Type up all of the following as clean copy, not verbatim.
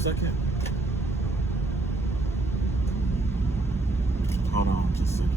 second. Hold on just a second.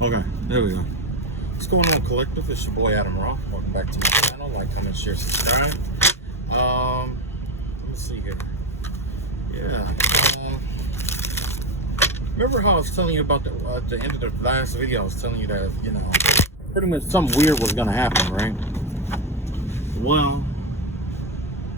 Okay, there we go. What's going on, collective? It's your boy Adam Roth. Welcome back to my channel. Like, comment, share, subscribe. Let me see here. Yeah. Remember how I was telling you about at the end of the last video? I was telling you that, you know, pretty much something weird was gonna happen, right? Well,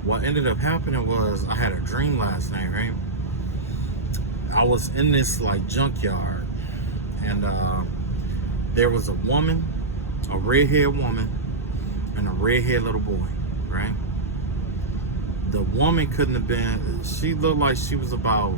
what ended up happening was I had a dream last night, right? I was in this like junkyard, and there was a woman, a redhead woman, and a redhead little boy, right? The woman couldn't have been, she looked like she was about,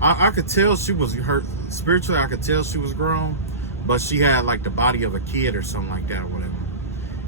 I could tell she was hurt spiritually. I could tell she was grown, but she had like the body of a kid or something like that or whatever.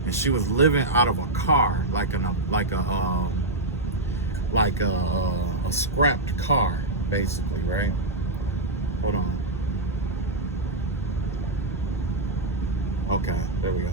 And she was living out of a car, like a scrapped car, basically, right? Hold on. Okay, there we go.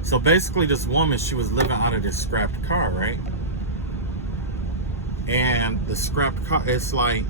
So basically this woman, she was living out of this scrapped car, right? And the scrapped car, it's like,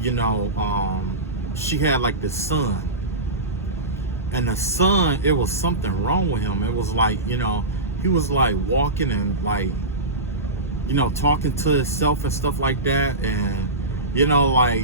you know, she had like this son. And the son, it was something wrong with him. It was like, you know, he was like walking and like, you know, talking to himself and stuff like that. And, you know, like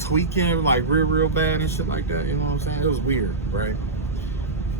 tweaking like real bad and shit like that. You know what I'm saying? It was weird, right?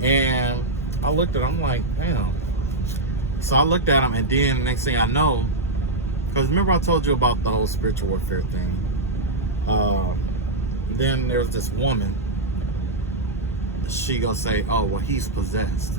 And I looked at him, I'm like, damn. So I looked at him, and then next thing I know, because remember I told you about the whole spiritual warfare thing. Then there's this woman. She gonna say, oh, well, he's possessed.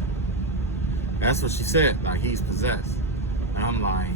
That's what she said, like, he's possessed. And I'm like,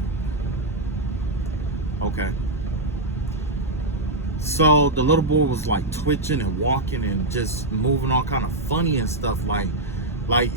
okay. So the little boy was like twitching and walking and just moving all kind of funny and stuff. Like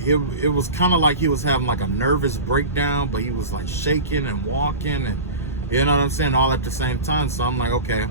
it was kind of like he was having like a nervous breakdown, but he was like shaking and walking, and you know what I'm saying, all at the same time. So I'm like, okay.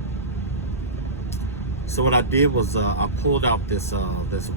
So what I did was I pulled out this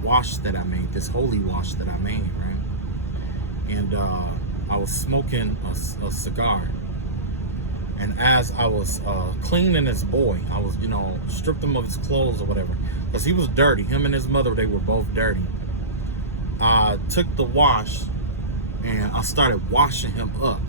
wash that I made, this holy wash that I made, right? And I was smoking a cigar. And as I was cleaning this boy, I was, you know, stripped him of his clothes or whatever, because he was dirty. Him and his mother, they were both dirty. I took the wash and I started washing him up.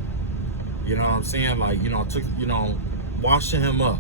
You know what I'm saying? Like, you know, I took, you know, washing him up.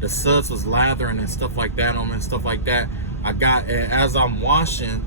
The suds was lathering and stuff like that on him and stuff like that. And as I'm washing,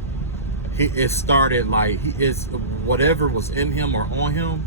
it started like, whatever was in him or on him,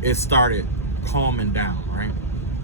it started calming down, right?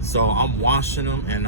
So I'm washing him, and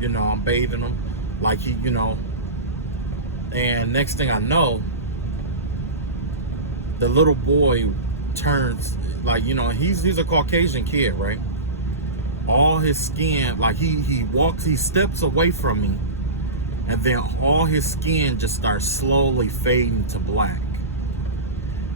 you know, I'm bathing him like he, you know, and next thing I know, the little boy turns, like, you know, he's a Caucasian kid, right? All his skin, like he steps away from me, and then all his skin just starts slowly fading to black.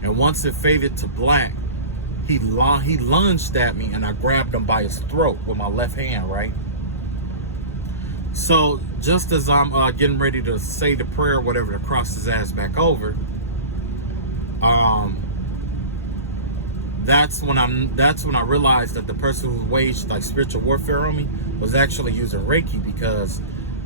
And once it faded to black, he lunged at me, and I grabbed him by his throat with my left hand, right? So just as I'm getting ready to say the prayer or whatever to cross his ass back over, that's when I realized that the person who waged like spiritual warfare on me was actually using Reiki, because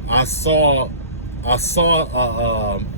I saw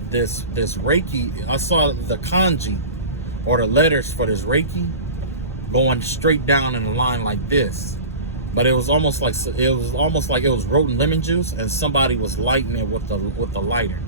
this Reiki, I saw the kanji or the letters for this Reiki going straight down in a line like this, but it was almost like it was wrote in lemon juice, and somebody was lighting it with the lighter.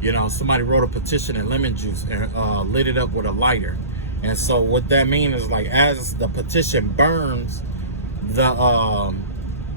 You know, somebody wrote a petition in lemon juice and lit it up with a lighter. And so what that means is, like, as the petition burns,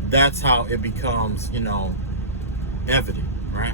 that's how it becomes, you know, evident, right?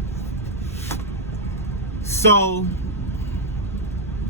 So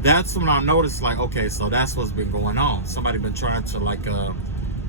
that's when I noticed, like, okay, so that's what's been going on. Somebody been trying to, like,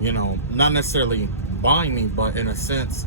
you know, not necessarily bind me, but in a sense,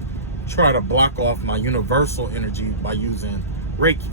try to block off my universal energy by using Reiki.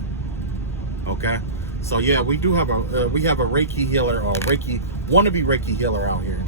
Okay, so yeah, we do have a Reiki healer, or wannabe Reiki healer out here,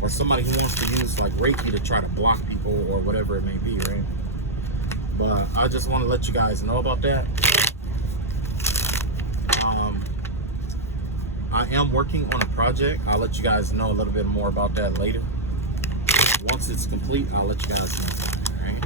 or somebody who wants to use like Reiki to try to block people or whatever it may be, right? But I just want to let you guys know about that. I am working on a project. I'll let you guys know a little bit more about that later. Once it's complete, I'll let you guys know. All right?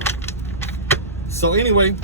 So anyway,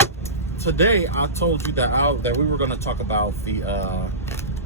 today I told you that we were going to talk about the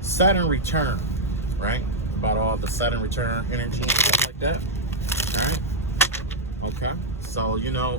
Saturn return, right? About all the Saturn return energy and stuff like that. All right. Okay. So you know,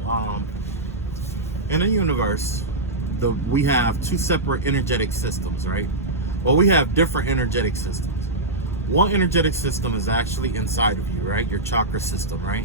in the universe, we have two separate energetic systems, right? Well, we have different energetic systems. One energetic system is actually inside of you, right? Your chakra system, right?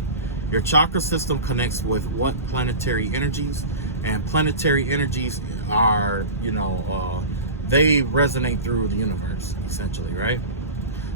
Your chakra system connects with what planetary energies, and planetary energies are, you know, they resonate through the universe, essentially, right?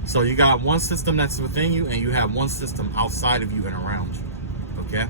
So you got one system that's within you, and you have one system outside of you and around you, okay?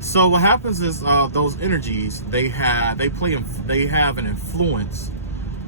So what happens is those energies, they have an influence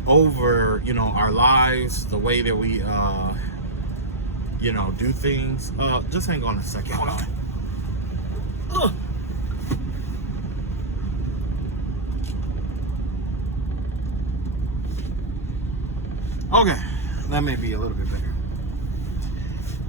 over, you know, our lives, the way that we you know, do things. Just hang on a second. Hold on. Okay, that may be a little bit better.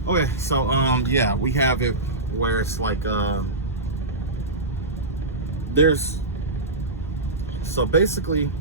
Okay, so yeah, we have it where it's like there's, so basically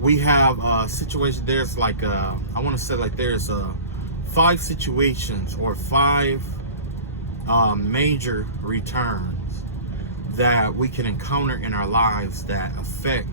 we have a situation. There's like I want to say like there's 5 situations or 5 major returns that we can encounter in our lives that affect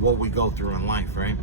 what we go through in life, right?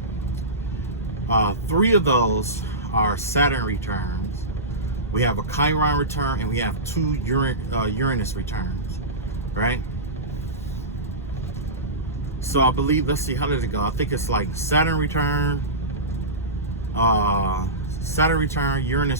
3 of those are Saturn returns. We have a Chiron return, and we have 2 Uranus returns, right? So I believe, let's see, how did it go? I think it's like Saturn return, Uranus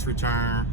return,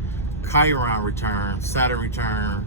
Chiron return, Saturn return,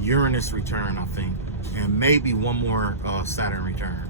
Uranus return, I think, and maybe one more Saturn return,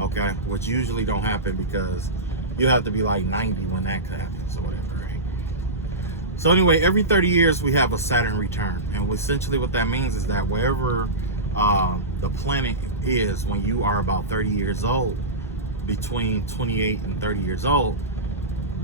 okay? Which usually don't happen because you have to be like 90 when that happens or whatever, right? So anyway, every 30 years we have a Saturn return, and essentially what that means is that wherever the planet is when you are about 30 years old, between 28 and 30 years old,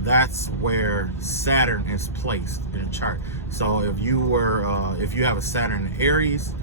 that's where Saturn is placed in a chart. So if you have a Saturn in Aries,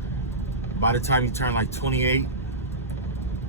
by the time you turn like 28,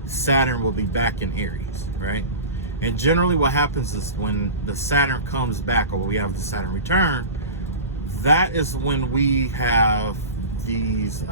Saturn will be back in Aries, right? And generally what happens is when the Saturn comes back, or when we have the Saturn return, that is when we have these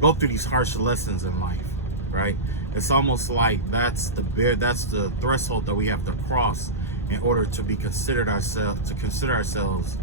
go through these harsh lessons in life, right? It's almost like that's the threshold that we have to cross in order to consider ourselves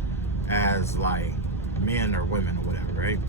as like men or women or whatever, right?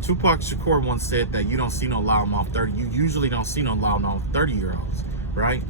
Tupac Shakur once said that you usually don't see no loudmouth 30-year-olds, right?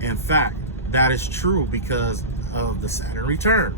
In fact, that is true because of the Saturn return.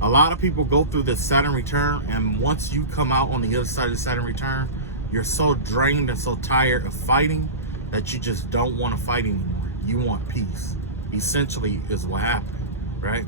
A lot of people go through the Saturn return, and once you come out on the other side of the Saturn return, you're so drained and so tired of fighting that you just don't want to fight anymore. You want peace, essentially, is what happened, right?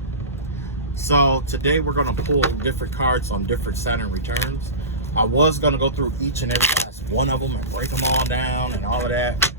So today we're going to pull different cards on different Saturn returns. I was going to go through each and every last one of them and break them all down and all of that,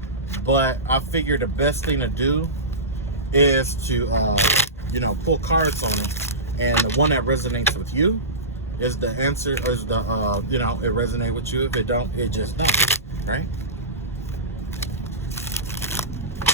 but I figured the best thing to do is to you know, pull cards on it, and the one that resonates with you is the answer, is the you know, it resonates with you. If it don't, it just don't, right?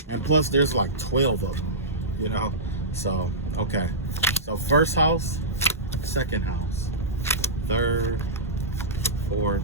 And plus there's like 12 of them, you know. So okay, so first house, second house, third, fourth,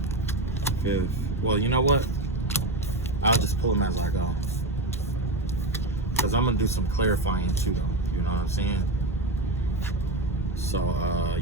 fifth. Well, you know what, I'll just pull them as I go, because I'm gonna do some clarifying too, though, you know what I'm saying? So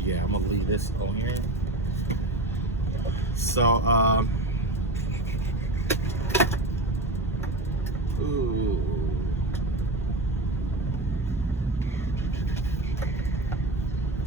yeah, I'm gonna leave this on here. So ooh,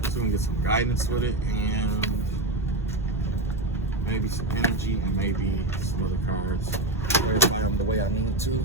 so we can get some guidance with it, and maybe some energy, and maybe some other cards clarify them the way I need to.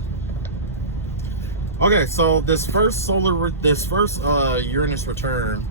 Okay, so this first Uranus return,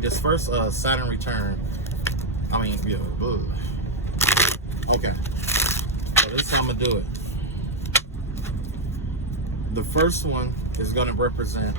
this first Saturn return, Okay, so this is how I'm gonna do it. The first one is gonna represent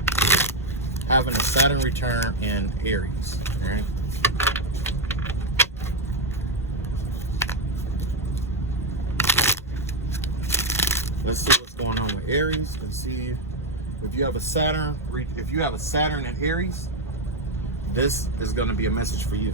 having a Saturn return in Aries, right? Let's see what's going on with Aries and see if you have a Saturn. If you have a Saturn in Aries, this is going to be a message for you.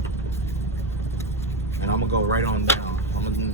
And I'm gonna go right on down.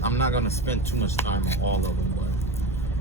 I'm not gonna spend too much time on all of them, but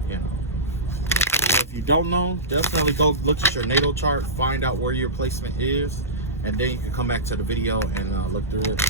you know. If you don't know, definitely go look at your natal chart, find out where your placement is, and then you can come back to the video and look through it.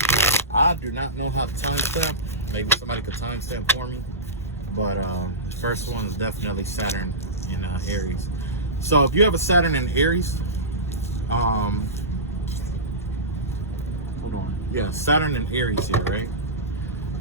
I do not know how to timestamp. Maybe somebody could timestamp for me. But the first one is definitely Saturn in Aries. So if you have a Saturn in Aries, hold on. Yeah, Saturn in Aries here, right?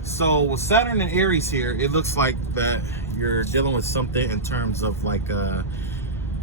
So with Saturn in Aries here, it looks like that you're dealing with something in terms of like,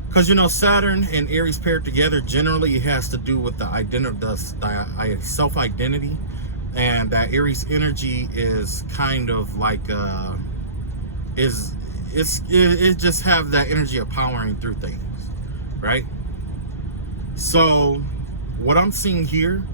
because you know Saturn and Aries paired together, generally it has to do with the identity, the self-identity, and that Aries energy is kind of like it just have that energy of powering through things, right? So what I'm seeing here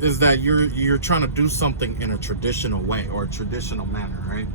is that you're trying to do something in a traditional way or a traditional manner, right?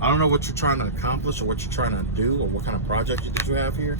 I don't know what you're trying to accomplish or what you're trying to do or what kind of project that you have here,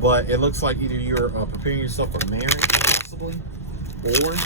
but it looks like either you're preparing yourself for marriage possibly, or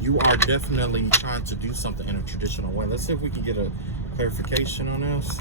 you are definitely trying to do something in a traditional way. Let's see if we can get a clarification on this.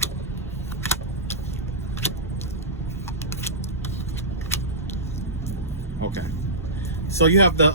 Okay, so you have the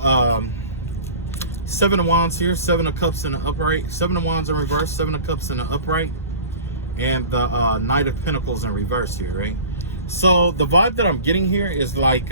Seven of Wands here, Seven of Cups in the upright, Seven of Wands in reverse, Seven of Cups in the upright, and the Knight of Pentacles in reverse here, right? So the vibe that I'm getting here is like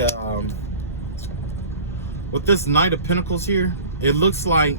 with this Knight of Pentacles here, it looks like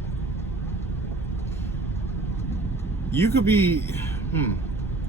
you could be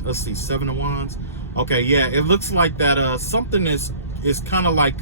let's see, Seven of Wands. Okay, yeah, it looks like that something is kind of like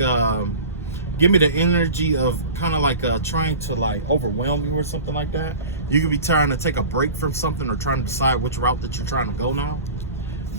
give me the energy of kind of like trying to like overwhelm you or something like that. You could be trying to take a break from something or trying to decide which route that you're trying to go now,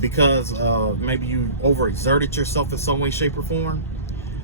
because maybe you overexerted yourself in some way, shape, or form,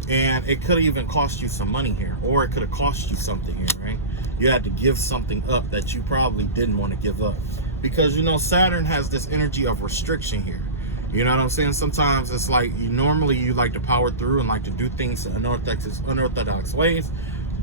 and it could even cost you some money here, or it could have cost you something here, right? You had to give something up that you probably didn't want to give up, because you know Saturn has this energy of restriction here. You know what I'm saying? Sometimes it's like normally you like to power through and like to do things in unorthodox ways.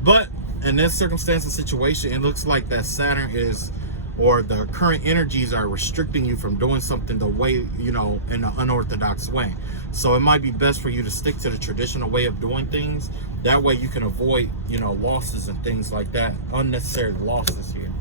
But in this circumstance and situation, it looks like that Saturn is, or the current energies are restricting you from doing something the way, you know, in an unorthodox way. So it might be best for you to stick to the traditional way of doing things. That way you can avoid, you know, losses and things like that, unnecessary losses here.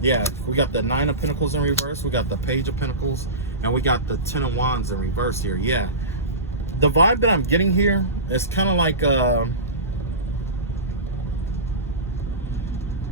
Yeah, we got the Nine of Pentacles in reverse, we got the Page of Pentacles, and we got the Ten of Wands in reverse here. Yeah, the vibe that I'm getting here is kind of like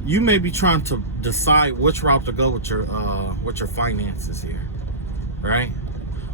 you may be trying to decide which route to go with your finances here, right?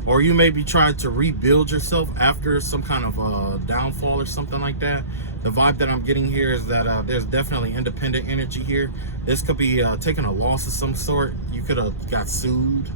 Or you may be trying to rebuild yourself after some kind of downfall or something like that. The vibe that I'm getting here is that there's definitely independent energy here. This could be taking a loss of some sort. You could have got sued,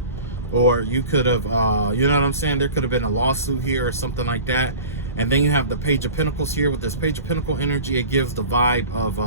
or you could have, you know what I'm saying? There could have been a lawsuit here or something like that. And then you have the Page of Pentacles here. With this Page of Pentacle energy, it gives the vibe of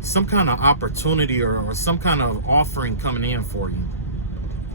some kind of opportunity or some kind of offering coming in for you,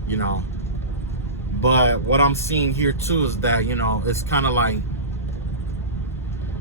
you know. But what I'm seeing here too is that, you know, it's kind of like,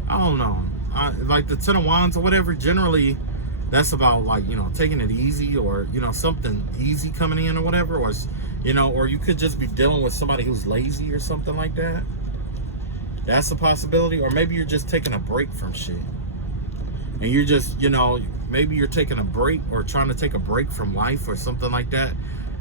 I don't know, like the Ten of Wands or whatever, generally that's about like, you know, taking it easy, or, you know, something easy coming in or whatever, or, you know, or you could just be dealing with somebody who's lazy or something like that. That's a possibility. Or maybe you're just taking a break from shit, and you're just, you know, maybe you're taking a break or trying to take a break from life or something like that,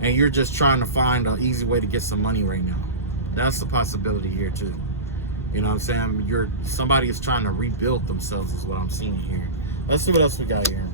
and you're just trying to find an easy way to get some money right now. That's a possibility here too. You know what I'm saying? Somebody is trying to rebuild themselves is what I'm seeing here. Let's see what else we got here.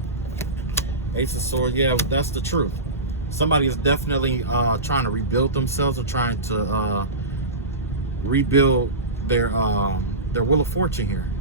Ace of Swords. Yeah, that's the truth. Somebody is definitely trying to rebuild themselves, or trying to rebuild their Wheel of Fortune here.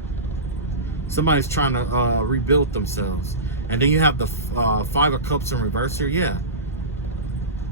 Somebody's trying to rebuild themselves. And then you have the Five of Cups in reverse here. Yeah,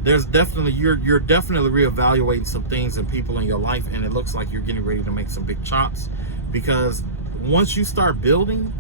there's definitely, you're definitely reevaluating some things and people in your life, and it looks like you're getting ready to make some big chops, because once you start building,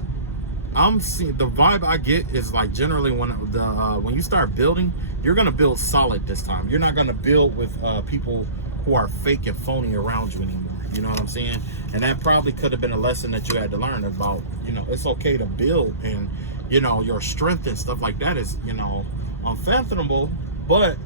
I'm seeing the vibe I get is like generally when you start building, you're gonna build solid this time. You're not gonna build with people who are fake and phony around you anymore. You know what I'm saying? And that probably could have been a lesson that you had to learn about, you know, it's okay to build, and, you know, your strength and stuff like that is, you know, unfathomable. But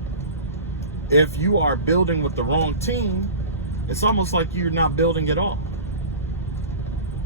if you are building with the wrong team, it's almost like you're not building at all,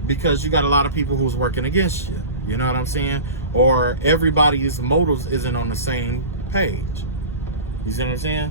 because you got a lot of people who's working against you. You know what I'm saying? Or everybody's motives isn't on the same page. You see what I'm saying?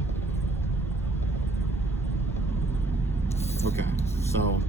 Okay, so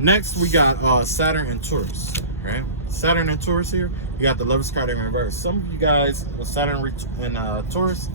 next we got Saturn and Taurus, right? Saturn and Taurus here. You got the Lovers card in reverse. Some of you guys with Saturn and Taurus,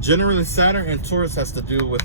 generally Saturn and Taurus has to do with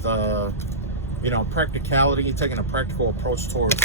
you know, practicality, taking a practical approach towards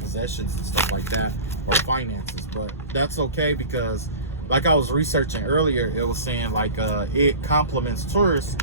possessions and stuff like that, or finances. But that's okay, because like I was researching earlier, it was saying like it complements Taurus,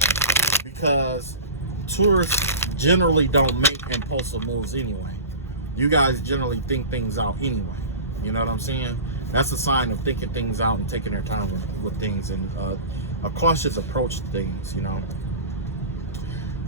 because Taurus generally don't make impulsive moves anyway. You guys generally think things out anyway. You know what I'm saying? That's a sign of thinking things out and taking their time with things, and a cautious approach to things, you know.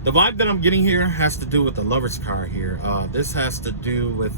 The vibe that I'm getting here has to do with the Lovers card here. This has to do with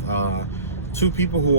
two people who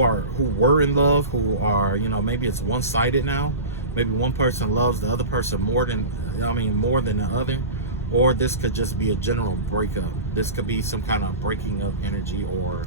were in love, who are, you know, maybe it's one-sided now. Maybe one person loves the other person more than the other. Or this could just be a general breakup. This could be some kind of breaking up energy or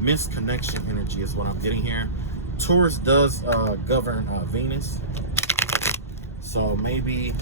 misconnection energy is what I'm getting here. Taurus does govern Venus. So maybe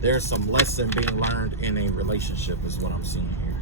there's some lesson being learned in a relationship is what I'm seeing here.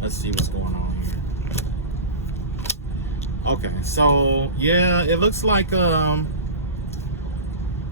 Let's see what's going on here. Okay, so yeah, it looks like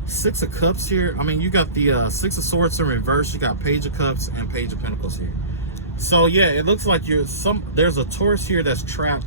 Six of Cups here. I mean, you got the Six of Swords in reverse. You got Page of Cups and Page of Pentacles here. So yeah, it looks like there's a Taurus here that's trapped,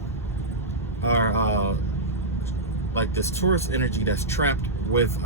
or like this Taurus energy that's trapped with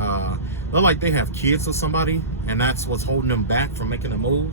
look like they have kids with somebody, and that's what's holding them back from making a move.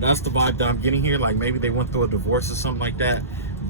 That's the vibe that I'm getting here. Like maybe they went through a divorce or something like that,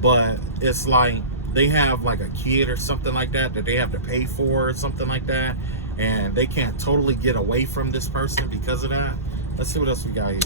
but it's like they have like a kid or something like that that they have to pay for or something like that, and they can't totally get away from this person because of that. Let's see what else we got here.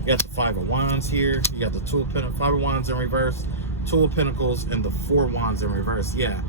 You got the Five of Wands here. You got the Two of Pentacles, Five of Wands in reverse, Two of Pentacles, and the Four of Wands in reverse. Yeah,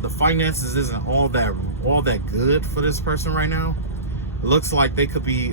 the finances isn't all that good for this person right now. It looks like they could be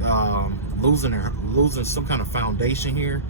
losing some kind of foundation here.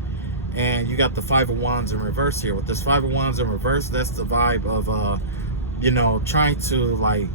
And you got the Five of Wands in reverse here. With this Five of Wands in reverse, that's the vibe of you know, trying to like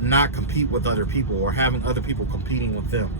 not compete with other people, or having other people competing with them.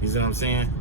You see what I'm saying?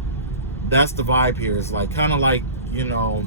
That's the vibe here. It's like kind of like, you know,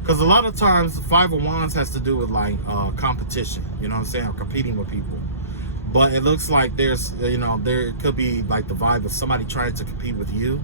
because a lot of times the Five of Wands has to do with like competition, you know what I'm saying, or competing with people. But it looks like there's, you know, there could be like the vibe of somebody trying to compete with you,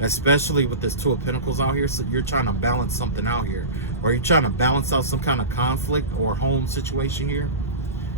especially with this Two of Pentacles out here. So you're trying to balance something out here, or you're trying to balance out some kind of conflict or home situation here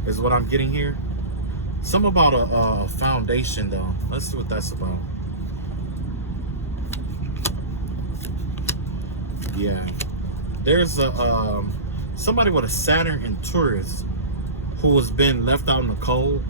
is what I'm getting here. Something about a foundation though. Let's see what that's about. Yeah, there's a somebody with a Saturn and Taurus who has been left out in the cold.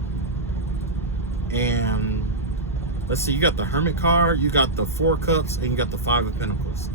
And let's see, you got the Hermit card, you got the Four of Cups, and you got the Five of Pentacles.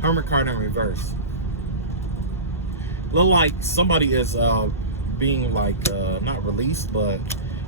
Hermit card in reverse. Look like somebody is being like not released, but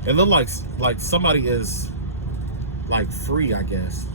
it look like somebody is like free, I guess.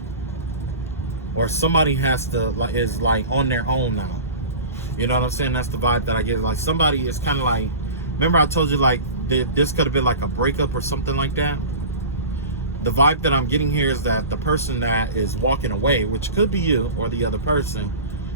Or somebody is like on their own now. You know what I'm saying? That's the vibe that I get. Like somebody is kind of like, remember I told you like this could have been like a breakup or something like that. The vibe that I'm getting here is that the person that is walking away, which could be you or the other person,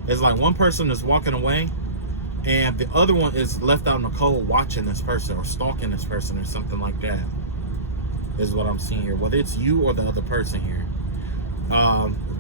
is like one person is walking away and the other one is left out in the cold watching this person or stalking this person or something like that, is what I'm seeing here. Whether it's you or the other person here.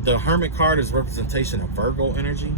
The Hermit card is representation of Virgo energy.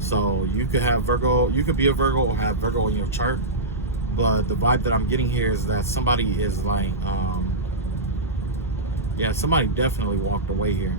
So you could have Virgo, you could be a Virgo or have Virgo in your chart. but the vibe that I'm getting here is that somebody is like, yeah, somebody definitely walked away here.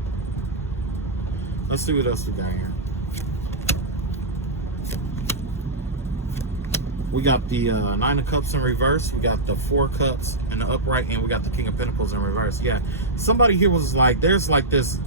Let's see what else we got here. We got the Nine of Cups in reverse. We got the Four Cups in the upright, and we got the King of Pentacles in reverse. Yeah, somebody here was like, there's like this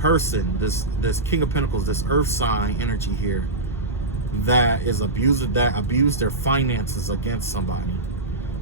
person, this King of Pentacles, this Earth sign energy here that abused their finances against somebody.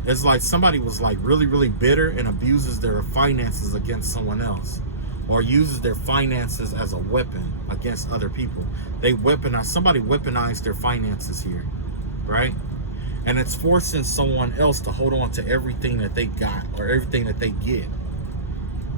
It's like somebody was like really bitter and abuses their finances against someone else, or uses their finances as a weapon against other people. Somebody weaponized their finances here, right? And it's forcing someone else to hold on to everything that they got or everything that they get,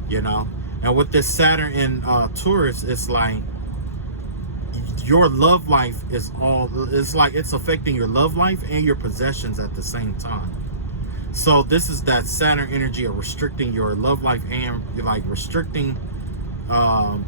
you know? And with this Saturn in Taurus, it's like your love life is it's like it's affecting your love life and your possessions at the same time. So this is that Saturn energy of restricting your love life, and you're like restricting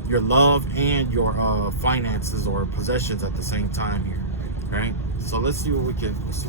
your love and your finances or possessions at the same time here, right? So let's see what let's see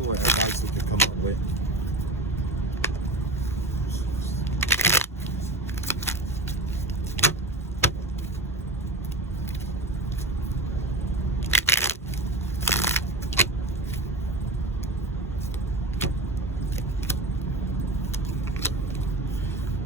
what advice we can come up with.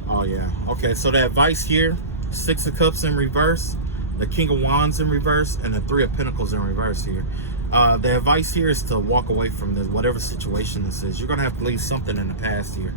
Oh yeah, okay, so the advice here, Six of Cups in reverse, the King of Wands in reverse, and the Three of Pentacles in reverse here. The advice here is to walk away from this, whatever situation this is. You're gonna have to leave something in the past here.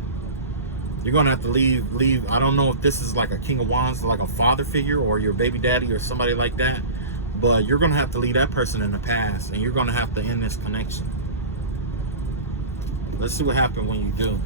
You're gonna have to leave. I don't know if this is like a King of Wands, like a father figure or your baby daddy or somebody like that, but you're gonna have to leave that person in the past, and you're gonna have to end this connection. Let's see what happens when you do.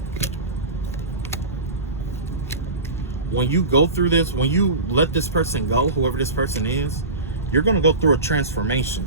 When you go through this, when you let this person go, whoever this person is, you're going to go through a transformation.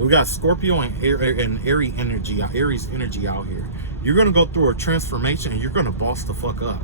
We got Scorpio and Aries energy out here. You're going to go through a transformation, and you're going to boss the fuck up.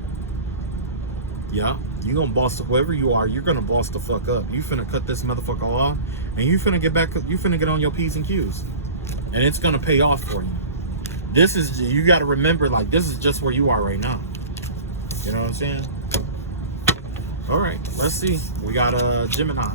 Yeah, you're going to boss, whoever you are, you're going to boss the fuck up. You finna cut this motherfucker off, and you finna get on your P's and Q's. And it's going to pay off for you. You got to remember, like, this is just where you are right now. You know what I'm saying? All right, let's see. We got a Gemini.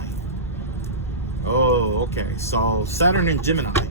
Oh, okay. So Saturn and Gemini.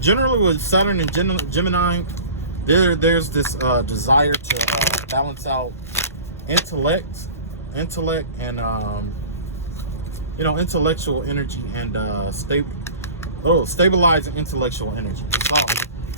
Generally, with Saturn and Gemini, there's this desire to balance out intellect, and intellectual energy, and stabilizing intellectual energy. So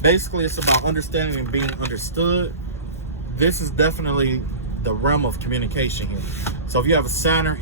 basically, it's about understanding and being understood. This is definitely the realm of communication here. So if you have a Saturn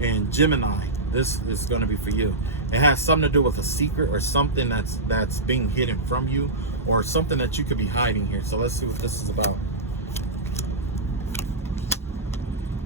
in Gemini, this is going to be for you. It has something to do with a secret or something that's being hidden from you, or something that you could be hiding here. So let's see what this is about.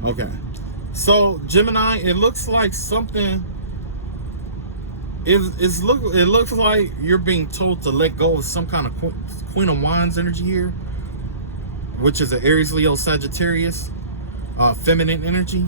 Okay, so Gemini, it looks like something. It looks like you're being told to let go of some kind of Queen of Wands energy here, which is an Aries, Leo, Sagittarius, feminine energy.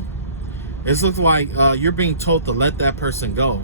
It looks like you're being told to let that person go.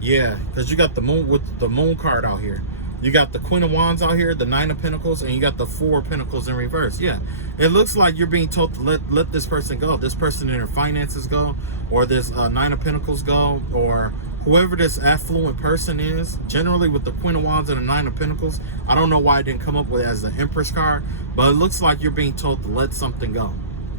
Yeah, because you got the moon with the moon card out here. You got the Queen of Wands out here, the Nine of Pentacles, and you got the Four of Pentacles in reverse. Yeah, it looks like you're being told to let this person go. This person in their finances go, or this Nine of Pentacles go, or whoever this affluent person is. Generally with the Queen of Wands and the Nine of Pentacles, I don't know why I didn't come up with it as the Empress card, but it looks like you're being told to let something go.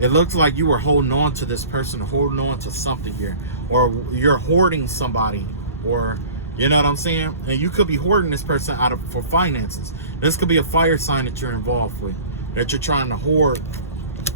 It looks like you were holding on to this person, holding on to something here, or you're hoarding somebody, or you know what I'm saying? And you could be hoarding this person for finances. This could be a fire sign that you're involved with, that you're trying to hoard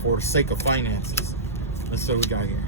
for the sake of finances. Let's see what we got here.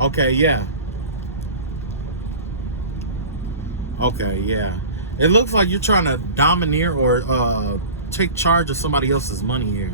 Okay, yeah. Okay, yeah. It looks like you're trying to domineer or take charge of somebody else's money here.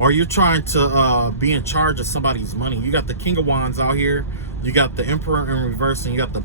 Or you're trying to be in charge of somebody's money. You got the King of Wands out here. You got the Emperor in reverse, and you got the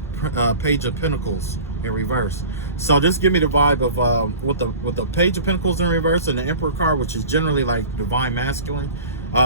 Page of Pentacles in reverse. So just give me the vibe of with the Page of Pentacles in reverse and the Emperor card, which is generally like divine masculine.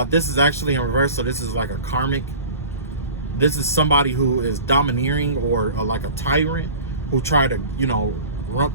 This is actually in reverse, so this is like a karmic. This is somebody who is domineering or like a tyrant who try to, you know,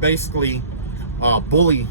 basically bully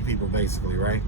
people, basically, right?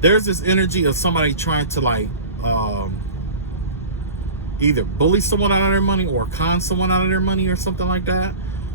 There's this energy of somebody trying to like either bully someone out of their money or con someone out of their money or something like that.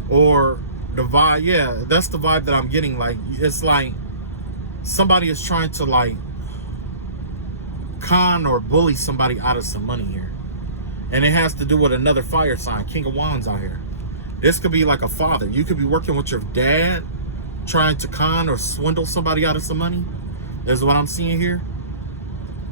Or the vibe, yeah, that's the vibe that I'm getting. Like, it's like somebody is trying to like con or bully somebody out of some money here. And it has to do with another fire sign, King of Wands out here. This could be like a father. You could be working with your dad, trying to con or swindle somebody out of some money. That's what I'm seeing here.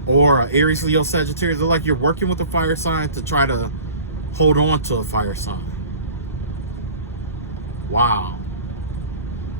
Or Aries, Leo, Sagittarius. They're like you're working with a fire sign to try to hold on to a fire sign. Wow.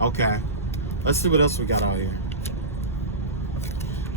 Okay. Let's see what else we got out here.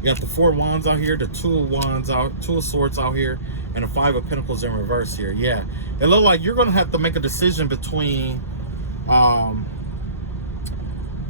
You got the Four of Wands out here, the Two of Wands out, Two of Swords out here, and the Five of Pentacles in reverse here. Yeah. It looks like you're going to have to make a decision between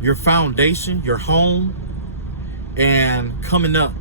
your foundation, your home, and coming up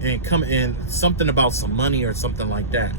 and something about some money or something like that.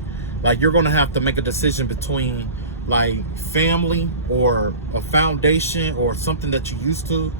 Like you're going to have to make a decision between like family or a foundation or something that you used to,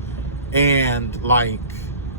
and like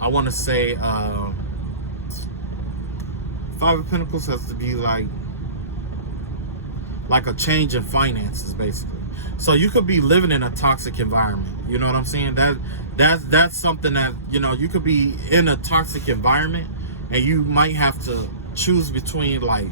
I want to say Five of Pentacles has to be like a change in finances, basically. So you could be living in a toxic environment. You know what I'm saying? That's something that, you know, you could be in a toxic environment and you might have to choose between like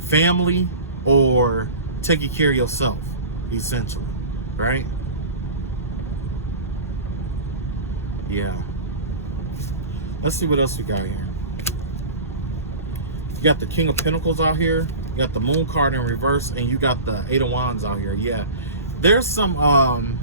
family or taking care of yourself, essentially, right? Yeah. Let's see what else we got here. You got the King of Pentacles out here. You got the Moon card in reverse, and you got the Eight of Wands out here. Yeah. There's some,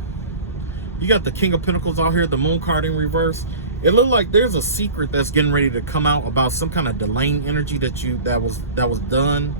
you got the King of Pentacles out here, the Moon card in reverse. It looked like there's a secret that's getting ready to come out about some kind of delaying energy that was done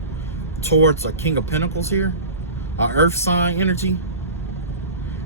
towards a King of Pentacles here, Earth sign energy.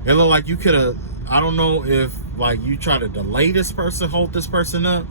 It looked like you could have, I don't know if like you try to delay this person, hold this person up,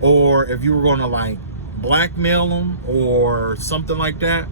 or if you were going to like blackmail them or something like that.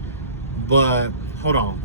But hold on.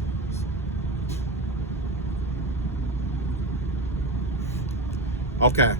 Okay.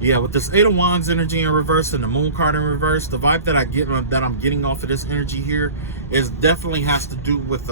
Yeah, with this Eight of Wands energy in reverse and the Moon card in reverse, the vibe that I'm getting off of this energy here is definitely has to do with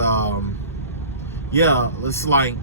yeah, it's like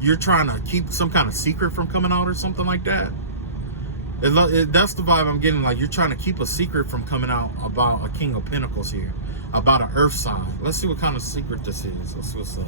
you're trying to keep some kind of secret from coming out or something like that. That's the vibe I'm getting. Like you're trying to keep a secret from coming out about a King of Pentacles here, about an Earth sign. Let's see what kind of secret this is. Let's see what's up.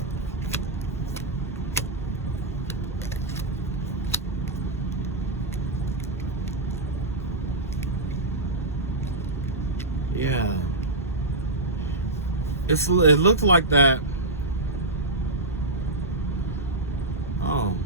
Yeah, it looked like that. Oh,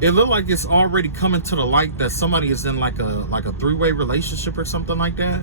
it looked like it's already coming to the light that somebody is in like a three-way relationship or something like that,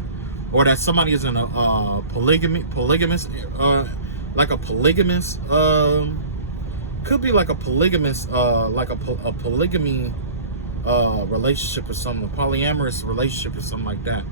or that somebody is in a polygamous, like a polygamous, could be like a polygamous, like a polygamy. Relationship or something, a polyamorous relationship or something like that.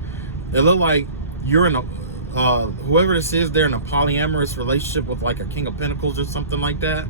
It look like you're in a whoever this is, they're in a polyamorous relationship with like a King of Pentacles or something like that,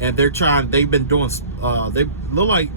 and they've been doing they look like,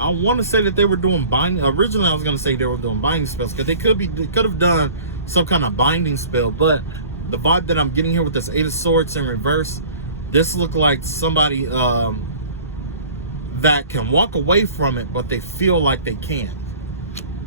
I want to say that they were doing binding. Originally I was going to say they were doing binding spells, because they could have done some kind of binding spell, but the vibe that I'm getting here with this Eight of Swords in reverse, this looked like somebody that can walk away from it, but they feel like they can't.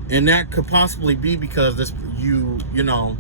And that could possibly be because this, you know,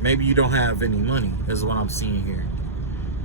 maybe you don't have any money, is what I'm seeing here.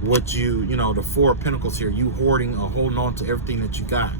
What you know, the Four of Pentacles here, you holding on to everything that you got.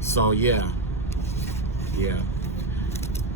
So yeah.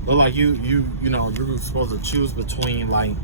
But like you know, you're supposed to choose between, like,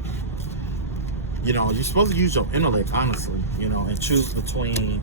you know, you're supposed to use your intellect, honestly, you know, and choose between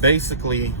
basically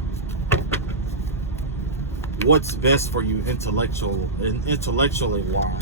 what's best for you intellectually wise.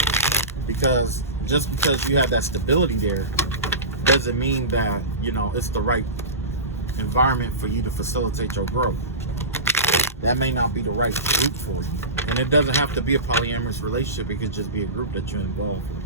Because just because you have that stability there doesn't mean that, you know, it's the right environment for you to facilitate your growth. That may not be the right group for you. And it doesn't have to be a polyamorous relationship. It could just be a group that you're involved with.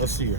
Let's see here.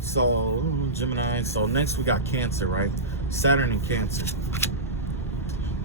So, Gemini. So next we got Cancer, right? Saturn and Cancer.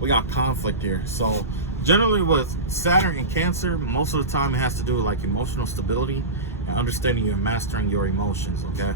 We got conflict here. So generally with Saturn and Cancer, most of the time it has to do with like emotional stability and understanding and mastering your emotions, okay?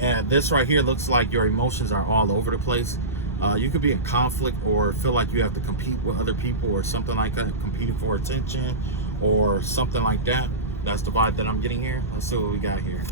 And this right here looks like your emotions are all over the place. You could be in conflict or feel like you have to compete with other people or something like that, competing for attention or something like that. That's the vibe that I'm getting here. Let's see what we got here.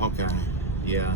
Okay, yeah.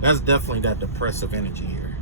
That's definitely that depressive energy here.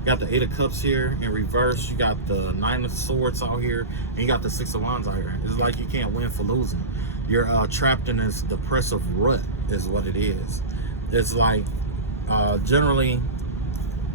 You got the 8 of Cups here in reverse. You got the 9 of Swords out here. And you got the 6 of Wands out here. It's like you can't win for losing. You're trapped in this depressive rut is what it is. It's like generally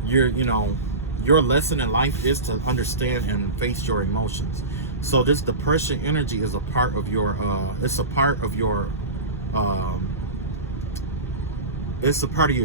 your lesson in life is to understand and face your emotions. So this depression energy is a part of your it's a part of your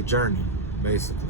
journey, basically.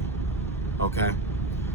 Okay,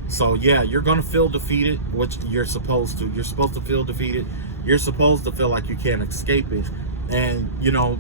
so yeah, you're gonna feel defeated, which you're supposed to. You're supposed to feel defeated. You're supposed to feel like you can't escape it. And you know,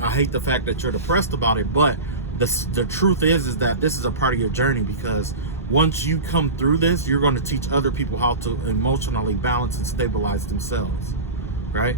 I hate the fact that you're depressed about it, but the truth is that this is a part of your journey, because once you come through this, you're going to teach other people how to emotionally balance and stabilize themselves, right?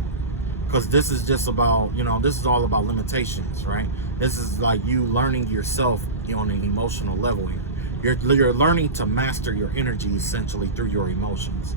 Because this is just about, you know, this is all about limitations, right? This is like you learning yourself on an emotional level here. You're learning to master your energy essentially through your emotions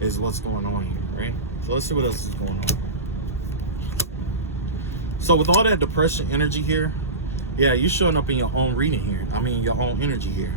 is what's going on here, right? So let's see what else is going on. So with all that depression energy here, yeah, you're showing up in your own reading here. I mean, your own energy here.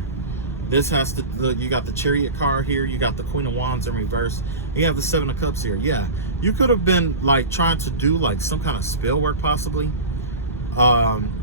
This has to, you got the Chariot card here. You got the Queen of Wands in reverse. And you have the 7 of Cups here. Yeah, you could have been like trying to do like some kind of spell work possibly.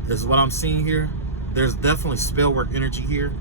Is what I'm seeing here. There's definitely spell work energy here.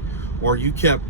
Or you kept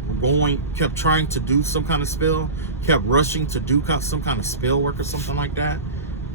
trying to do some kind of spell. Kept rushing to do some kind of spell work or something like that.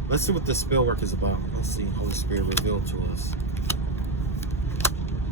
Let's see what this spell work is about. Let's see. Holy Spirit revealed to us.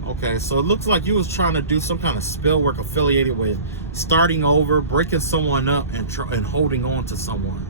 Okay, so it looks like you was trying to do some kind of spell work affiliated with starting over, breaking someone up, and holding on to someone.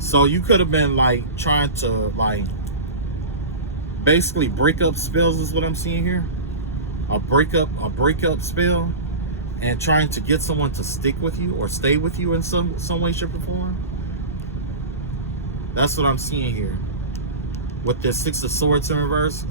So you could have been like trying to like basically break up spells is what I'm seeing here. A breakup spell, and trying to get someone to stick with you or stay with you in some way, shape, or form. That's what I'm seeing here. With this 6 of Swords in reverse,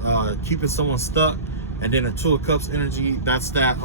keeping someone stuck, and then a 2 of Cups energy. That's that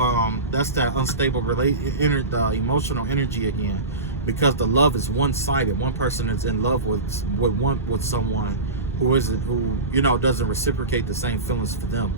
unstable emotional energy again, because the love is one-sided. One person is in love with someone who doesn't reciprocate the same feelings for them.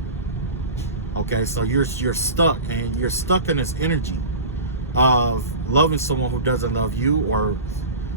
Okay, so you're stuck, and you're stuck in this energy of loving someone who doesn't love you, or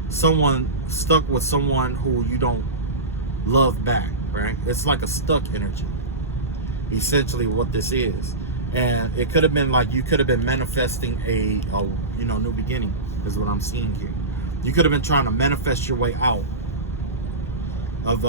someone stuck with someone who you don't love back, right? It's like a stuck energy, essentially what this is. And it could have been like you could have been manifesting a new beginning is what I'm seeing here. You could have been trying to manifest your way out of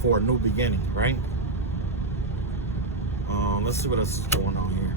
for a new beginning, right? Let's see what else is going on here.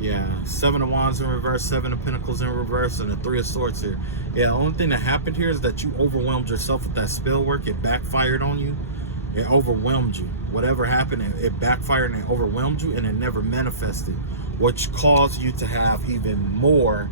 Yeah, 7 of Wands in reverse, 7 of Pentacles in reverse, and the 3 of Swords here. Yeah, the only thing that happened here is that you overwhelmed yourself with that spell work. It backfired on you. It overwhelmed you. Whatever happened, it backfired and it overwhelmed you, and it never manifested, which caused you to have even more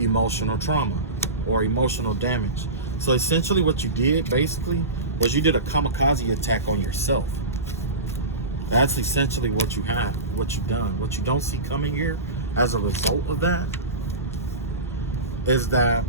emotional trauma or emotional damage. So essentially what you did, basically, was you did a kamikaze attack on yourself. That's essentially what you have, what you've done. What you don't see coming here as a result of that is that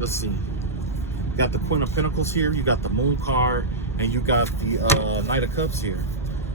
let's see, you got the Queen of Pentacles here, you got the Moon card, and you got the Knight of Cups here.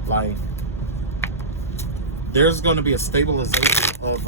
Like, there's going to be a stabilization of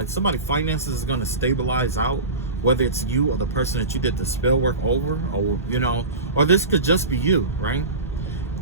Like somebody finances is going to stabilize out, whether it's you or the person that you did the spell work over, or you know, or this could just be you, right?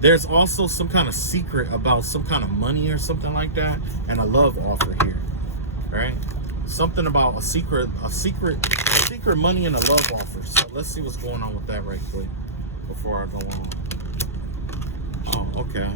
There's also some kind of secret about some kind of money or something like that, and a love offer here, right? Something about a secret money and a love offer. So let's see what's going on with that right quick before I go on. Oh, okay.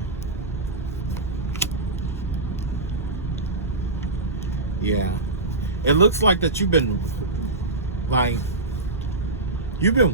Yeah, it looks like that you've been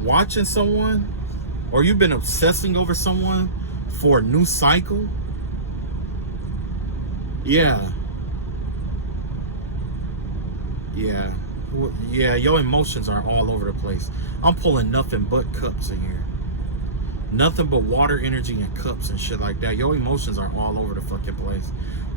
watching someone, or you've been obsessing over someone for a new cycle. Yeah, your emotions are all over the place. I'm pulling nothing but cups in here, nothing but water energy and cups and shit like that. Your emotions are all over the fucking place.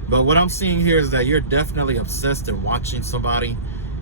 But what I'm seeing here is that you're definitely obsessed in watching somebody,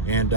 and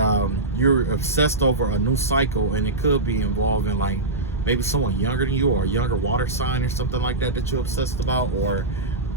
you're obsessed over a new cycle, and it could be involving like maybe someone younger than you, or a younger water sign or something like that that you're obsessed about, or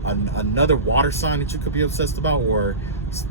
another water sign that you could be obsessed about, or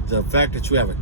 the fact that you have a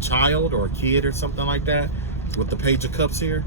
child or a kid or something like that with the Page of Cups here.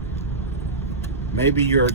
Maybe you're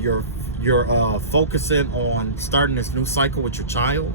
focusing on starting this new cycle with your child,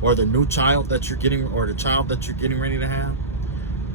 or the new child that you're getting, or the child that you're getting ready to have.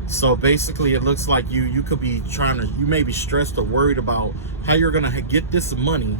So basically it looks like you could be you may be stressed or worried about how you're gonna get this money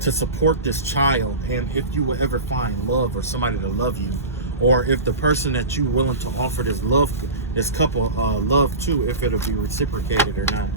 to support this child, and if you will ever find love or somebody to love you, or if the person that you're willing to offer this cup of love to, if it'll be reciprocated or not.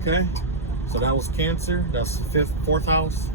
Okay, so that was Cancer. That's the fourth house.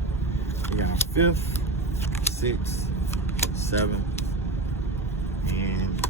We got 5th, 6th, 7th, and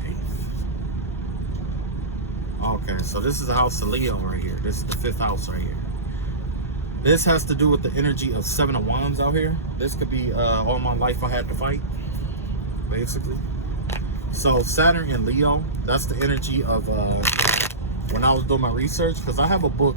8th. Okay, so this is the house of Leo right here. This is the 5th house right here. This has to do with the energy of 7 of Wands out here. This could be all my life I had to fight, basically. So Saturn and Leo, that's the energy of when I was doing my research, because I have a book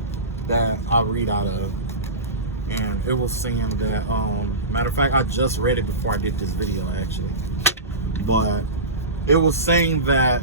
that I read out of, and it was saying that matter of fact, I just read it before I did this video actually, but it was saying that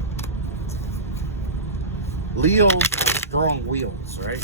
Leos are strong wills, right?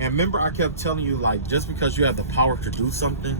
And remember, I kept telling you, like, just because you have the power to do something,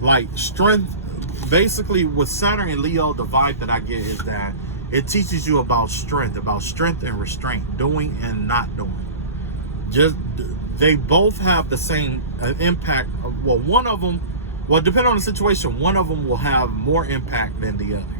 like strength, basically with Saturn and Leo, the vibe that I get is that it teaches you about strength and restraint, doing and not doing. Just they both have the same impact. Well, one of them, well, depending on the situation, one of them will have more impact than the other.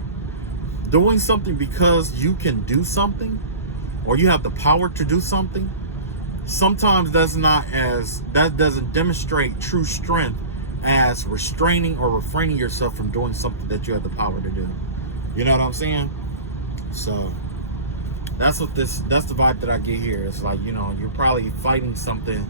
Doing something because you can do something, or you have the power to do something, sometimes that doesn't demonstrate true strength as restraining or refraining yourself from doing something that you have the power to do. You know what I'm saying? So that's the vibe that I get here. It's like, you know, you're probably fighting something.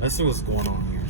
Let's see what's going on here.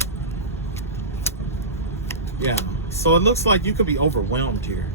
Yeah, so it looks like you could be overwhelmed here,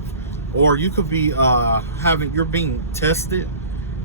or you could be you're being tested.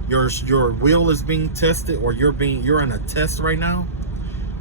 Your will is being tested, or you're in a test right now.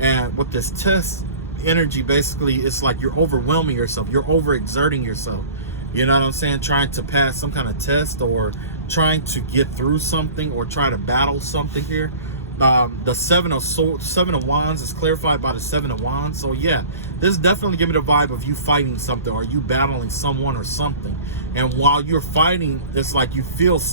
And with this test energy, basically it's like you're overwhelming yourself, you're overexerting yourself, you know what I'm saying, trying to pass some kind of test, or trying to get through something, or try to battle something here. The seven of Wands is clarified by the 7 of Wands. So yeah, this definitely give me the vibe of you fighting something, or you battling someone or something. And while you're fighting, it's like you feel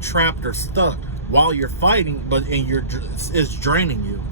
trapped or stuck while you're fighting, it's draining you.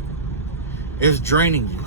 It's draining you.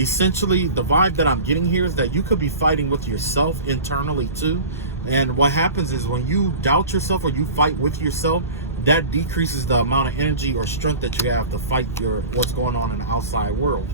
Essentially, the vibe that I'm getting here is that you could be fighting with yourself internally too. And what happens is when you doubt yourself, or you fight with yourself, that decreases the amount of energy or strength that you have to fight what's going on in the outside world,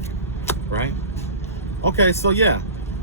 right? Okay, so yeah,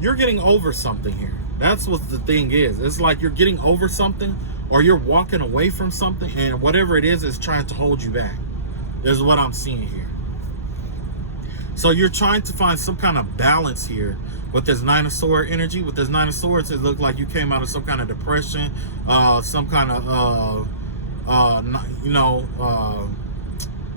you're getting over something here. That's what the thing is. It's like you're getting over something, or you're walking away from something, and whatever it is trying to hold you back, is what I'm seeing here. So you're trying to find some kind of balance here with this 9 of Swords energy. With this 9 of Swords, it looked like you came out of some kind of depression, some kind of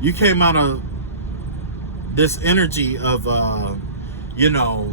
you came out of this energy of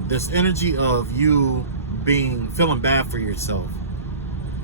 this energy of you feeling bad for yourself,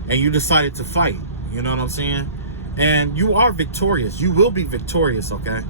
and you decided to fight. You know what I'm saying? And you are victorious. You will be victorious, okay?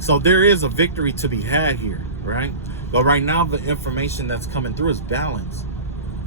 So there is a victory to be had here, right? But right now, the information that's coming through is balance.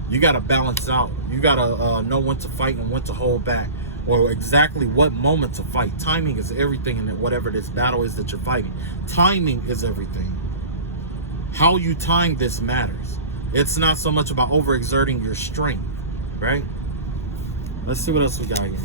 You got to balance out. You got to know when to fight and when to hold back, or exactly what moment to fight. Timing is everything in whatever this battle is that you're fighting. Timing is everything. How you time this matters. It's not so much about overexerting your strength, right? Let's see what else we got here.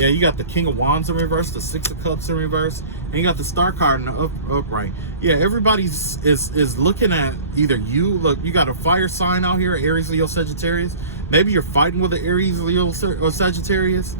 Yeah, you got the King of Wands in reverse, the Six of Cups in reverse, and you got the Star card in the upright. Yeah, everybody's is looking at either you. Look, you got a fire sign out here, Aries, Leo, Sagittarius. Maybe you're fighting with an Aries, Leo, or Sagittarius.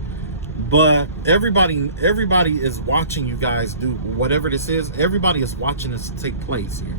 But everybody is watching you guys do whatever this is. Everybody is watching this take place here.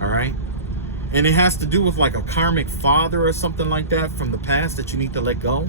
All right. And it has to do with like a karmic father or something like that from the past that you need to let go.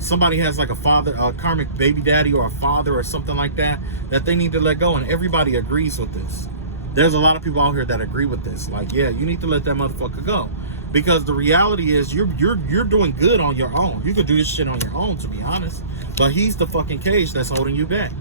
Somebody has like a father, a karmic baby daddy or a father or something like that they need to let go, and everybody agrees with this. There's a lot of people out here that agree with this. Like, yeah, you need to let that motherfucker go, because the reality is you're doing good on your own. You can do this shit on your own, to be honest. But he's the fucking cage that's holding you back.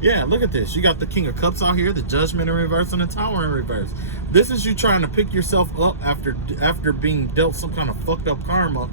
Yeah, look at this. You got the King of Cups out here, the Judgment in reverse, and the Tower in reverse. This is you trying to pick yourself up after being dealt some kind of fucked up karma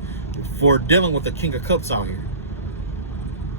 for dealing with the King of Cups out here.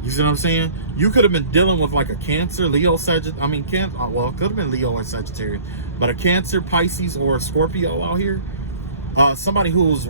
You see what I'm saying? You could have been dealing with like a Cancer, Leo, well, it could have been Leo and Sagittarius, but a Cancer, Pisces, or a Scorpio out here. Somebody who's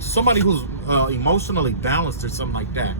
somebody who's emotionally balanced or something like that.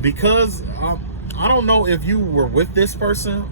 Because I don't know if you were with this person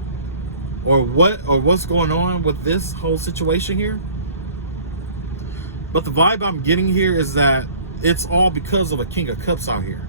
or what's going on with this whole situation here. But the vibe I'm getting here is that it's all because of a King of Cups out here.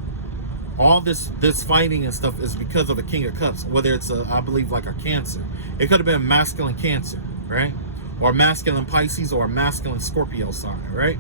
All this fighting and stuff is because of a King of Cups, whether it's I believe like a Cancer. It could have been masculine Cancer, right? Or masculine Pisces or a masculine Scorpio sign, right?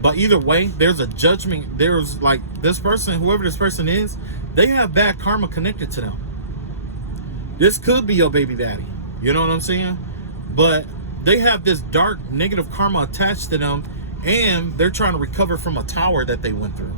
But either way, there's a judgment. There's like this person, whoever this person is, they have bad karma connected to them. This could be your baby daddy. You know what I'm saying? But they have this dark negative karma attached to them, and they're trying to recover from a tower that they went through.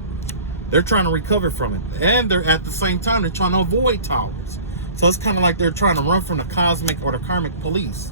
They're trying to recover from it. And they're at the same time, they're trying to avoid towers. So it's kind of like they're trying to run from the cosmic or the karmic police.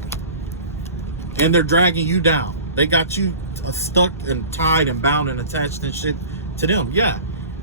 And they're dragging you down. They got you stuck and tied and bound and attached and shit to them. Yeah.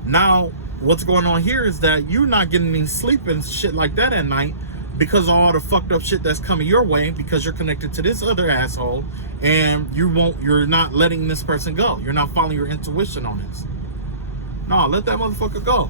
Now, what's going on here is that you're not getting any sleep and shit like that at night because of all the fucked up shit that's coming your way, because you're connected to this other asshole, and you're not letting this person go. You're not following your intuition on this. No, let that motherfucker go.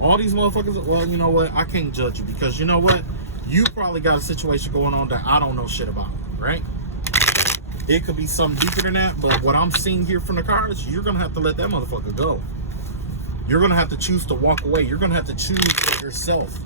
All these motherfuckers, well, you know what? I can't judge you, because you know what? You probably got a situation going on that I don't know shit about, right? It could be something deeper than that, but what I'm seeing here from the cards, you're going to have to let that motherfucker go. You're going to have to choose to walk away. You're going to have to choose yourself.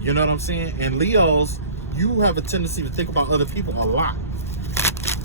You know what I'm saying? And Leos, you have a tendency to think about other people a lot.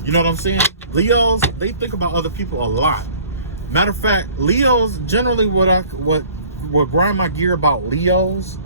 You know what I'm saying? Leos, they think about other people a lot. Matter of fact, Leos, generally what grind my gear about Leos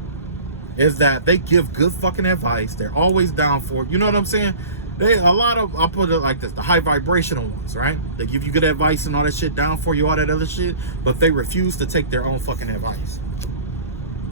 is that they give good fucking advice. They're always down for it. You know what I'm saying? I'll put it like this, the high vibrational ones, right? They give you good advice and all that shit, down for you, all that other shit, but they refuse to take their own fucking advice.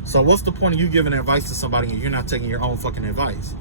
So what's the point of you giving advice to somebody and you're not taking your own fucking advice?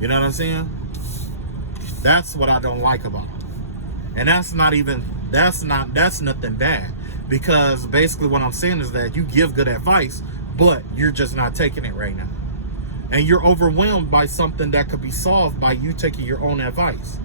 You know what I'm saying? That's what I don't like about them. And that's nothing bad, because basically what I'm saying is that you give good advice, but you're just not taking it right now. And you're overwhelmed by something that could be solved by you taking your own advice.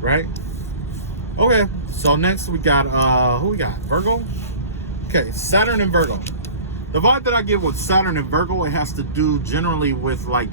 Right? Okay, so next we got, who we got? Virgo? Okay, Saturn and Virgo. The vibe that I get with Saturn and Virgo, it has to do generally with like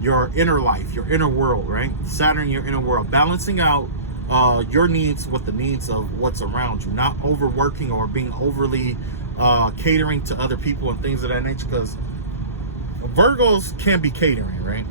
your inner life, your inner world, right? Saturn, your inner world. Balancing out your needs with the needs of what's around you. Not overworking or being overly catering to other people and things of that nature, because Virgos can be catering, right?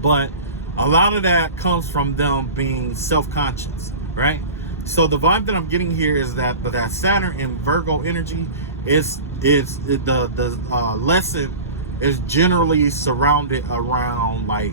But a lot of that comes from them being self-conscious, right? So the vibe that I'm getting here is that, but that Saturn and Virgo energy is the lesson is generally surrounded around like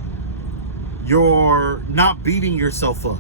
you're not beating yourself up,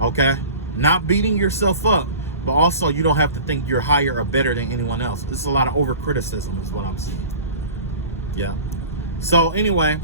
Okay? Not beating yourself up, but also you don't have to think you're higher or better than anyone else. It's a lot of over criticism is what I'm seeing. Yeah. So anyway,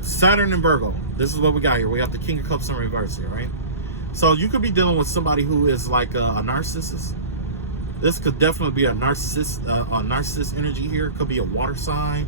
Saturn and Virgo. This is what we got here. We got the King of Cups in reverse here, right? So you could be dealing with somebody who is like a narcissist. This could definitely be a narcissist energy here. It could be a water sign,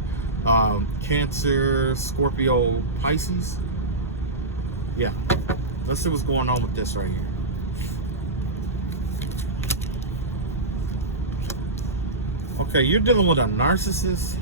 Cancer, Scorpio, Pisces. Yeah. Let's see what's going on with this right here. Okay, you're dealing with a narcissist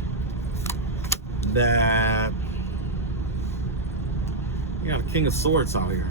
that... You got a King of Swords out here.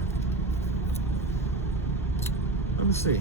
Let me see.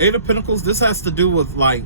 Eight of Pentacles. This has to do with like...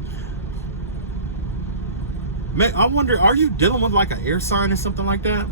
Man, I wonder, are you dealing with like an air sign or something like that?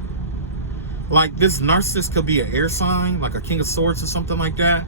Like this narcissist could be an air sign, like a King of Swords or something like that.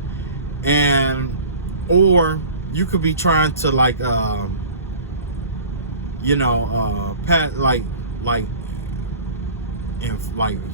And, or you could be trying to like, you know,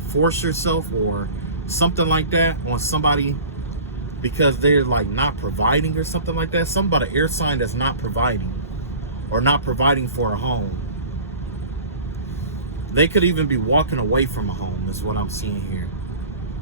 force yourself or something like that on somebody because they're like not providing or something like that. Something about an air sign that's not providing or not providing for a home. They could even be walking away from a home is what I'm seeing here.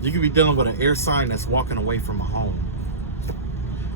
You could be dealing with an air sign that's walking away from a home.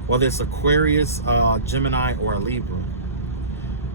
Whether it's Aquarius, Gemini, or a Libra.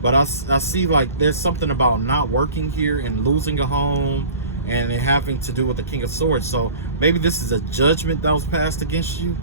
But I see like there's something about not working here and losing a home and it having to do with the King of Swords. So maybe this is a judgment that was passed against you.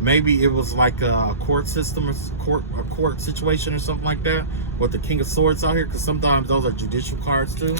Maybe it was like a court system or a court situation or something like that with the King of Swords out here, because sometimes those are judicial cards too.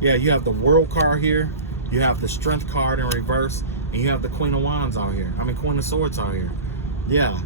Yeah, you have the World card here. You have the Strength card in reverse. And you have the Queen of Wands out here. I mean, Queen of Swords out here. Yeah.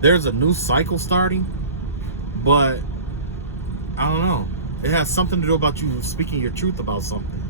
There's a new cycle starting. But, I don't know. It has something to do about you speaking your truth about something.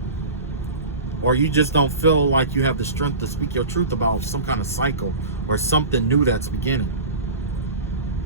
Or you just don't feel like you have the strength to speak your truth about some kind of cycle. Or something new that's beginning.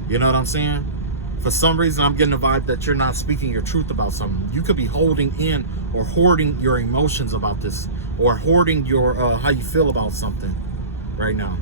You know what I'm saying? For some reason, I'm getting the vibe that you're not speaking your truth about something. You could be holding in or hoarding your emotions about this, or hoarding your how you feel about something right now.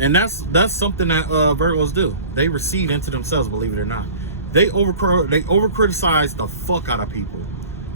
And that's something that Virgos do. They recede into themselves, believe it or not. They over criticize the fuck out of people.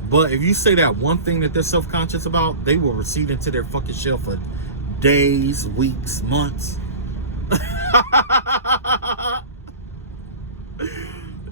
But if you say that one thing that they're self-conscious about, they will recede into their fucking shell for days, weeks, months.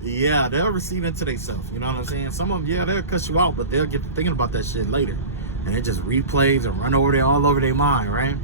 Yeah, they'll recede into themselves. You know what I'm saying? Some of them, yeah, they'll cuss you out, but they'll get to thinking about that shit later, and it just replays and run over there all over their mind, right?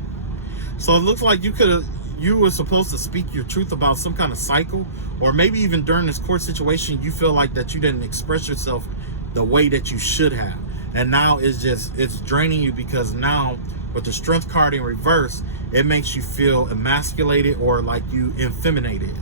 So it looks like you were supposed to speak your truth about some kind of cycle, or maybe even during this court situation, you feel like that you didn't express yourself the way that you should have, and now it's draining you, because now with the Strength card in reverse, it makes you feel emasculated or like you effeminated.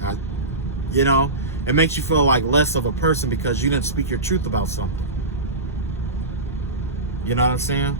You know, it makes you feel like less of a person because you didn't speak your truth about something. You know what I'm saying?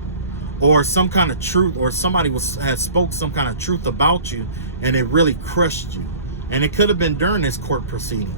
Or some kind of truth, or somebody had spoke some kind of truth about you and it really crushed you. And it could have been during this court proceeding.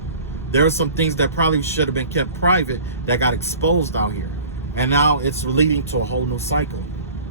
There are some things that probably should have been kept private that got exposed out here. And now it's leading to a whole new cycle.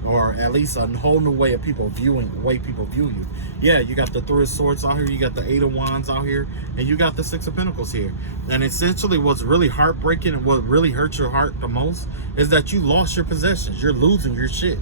Or at least a whole new way of people viewing, the way people view you. Yeah, you got the Three of Swords out here, you got the Eight of Wands out here, and you got the Six of Pentacles here. And essentially what's really heartbreaking and what really hurts your heart the most is that you lost your possessions. You're losing your shit.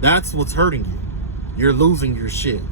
That's what's hurting you. You're losing your shit.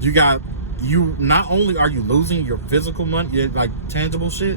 You not only are you losing your physical money, like tangible shit,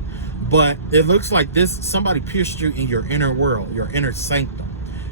but it looks like somebody pierced you in your inner world, your inner sanctum.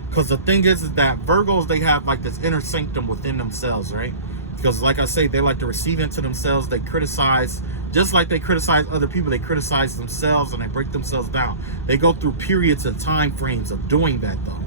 Because the thing is that Virgos, they have like this inner sanctum within themselves, right? Because like I say, they like to recede into themselves. They criticize, just like they criticize other people, they criticize themselves and they break themselves down. They go through periods and time frames of doing that though.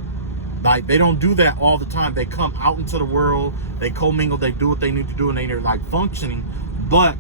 Like they don't do that all the time. They come out into the world, they commingle, they do what they need to do, and they're like functioning. But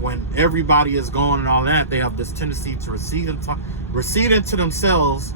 when everybody is gone and all that, they have this tendency to recede into themselves.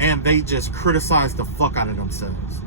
And they just criticize the fuck out of themselves.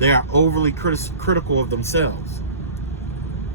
They are overly critical of themselves.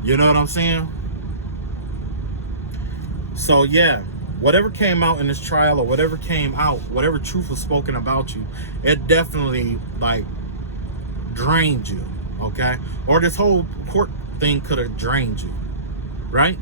You know what I'm saying? So yeah, whatever came out in this trial, or whatever came out, whatever truth was spoken about you, it definitely like drained you, okay? Or this whole court thing could have drained you, right?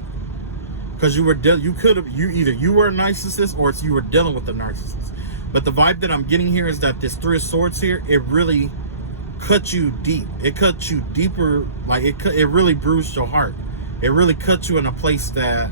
Because you were either you were a narcissist or you were dealing with a narcissist. But the vibe that I'm getting here is that this Three of Swords here, it really cut you deep. It cut you deeper, like it really bruised your heart. It really cut you in a place that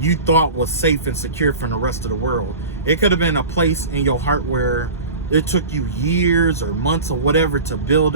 you thought was safe and secure from the rest of the world. It could have been a place in your heart where it took you years or months or whatever to build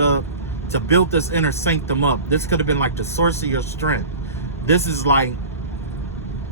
this inner sanctum up. This could have been like the source of your strength. This is like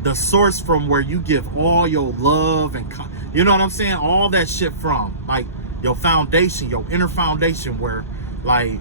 the source from where you give all your love and, you know what I'm saying? All that shit from, like, your foundation, your inner foundation, where, like,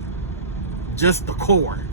just the core.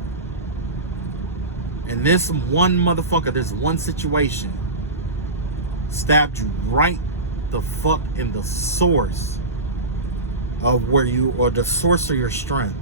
And this one motherfucker, this one situation stabbed you right the fuck in the source of where you, or the source of your strength.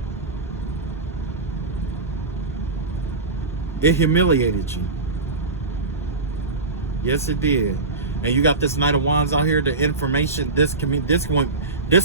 It humiliated you. Yes, it did. And you got this Knight of Wands out here. The information, this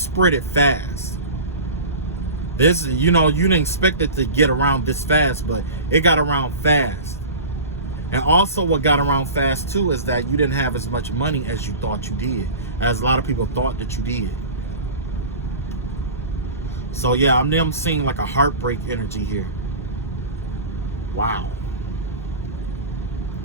spread it fast. This, you know, you didn't expect it to get around this fast, but it got around fast. And also what got around fast too is that you didn't have as much money as you thought you did, as a lot of people thought that you did. So yeah, I'm seeing like a heartbreak energy here. Wow.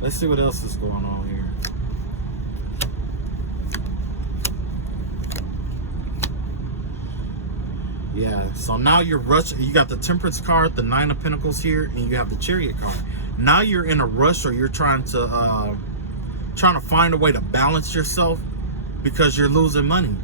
Let's see what else is going on here. Yeah, so now you're rushing. You got the Temperance card, the Nine of Pentacles here, and you have the Chariot card. Now you're in a rush, or you're trying to find a way to balance yourself because you're losing money.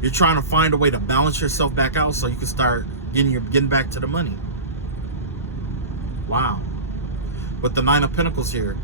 You're trying to find a way to balance yourself back out so you can start getting back to the money. Wow. With the Nine of Pentacles here,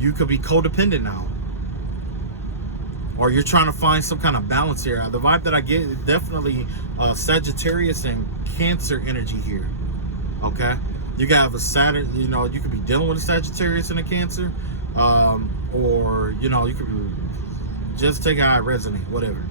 you could be codependent now. Or you're trying to find some kind of balance here. The vibe that I get is definitely Sagittarius and Cancer energy here. Okay? You have a Saturn, you know, you could be dealing with a Sagittarius and a Cancer. Or, you know, you could be, just take how I resonate, whatever.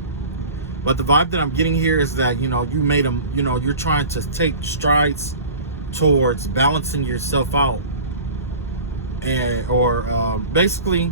But the vibe that I'm getting here is that, you know, you made them, you know, you're trying to take strides towards balancing yourself out. And, or basically,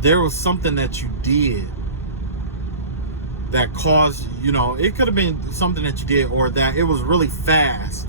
there was something that you did that caused, you know, it could have been something that you did, or that it was really fast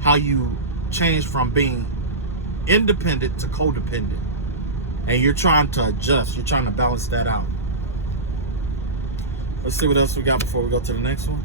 how you changed from being independent to codependent. And you're trying to adjust, you're trying to balance that out. Let's see what else we got before we go to the next one.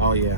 Oh yeah.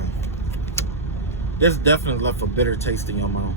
This definitely left a bitter taste in your mouth.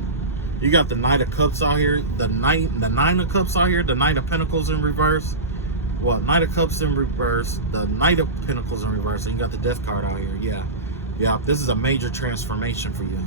You got the Knight of Cups out here, the Nine of Cups out here, the Knight of Pentacles in reverse. Well, Knight of Cups in reverse, the Knight of Pentacles in reverse, and you got the Death card out here. Yeah, yeah. This is a major transformation for you.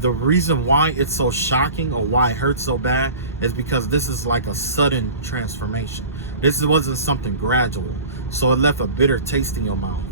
The reason why it's so shocking, or why it hurts so bad, is because this is like a sudden transformation. This wasn't something gradual, so it left a bitter taste in your mouth.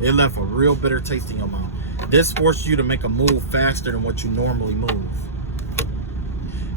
It left a real bitter taste in your mouth. This forced you to make a move faster than what you normally move.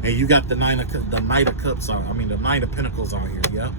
And you got the Knight of Cups out. I mean, the Knight of Pentacles out here. Yep.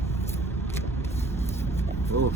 Oof.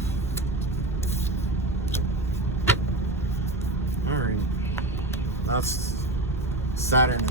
All right. That's Saturn.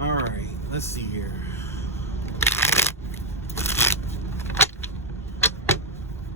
All right. Let's see here.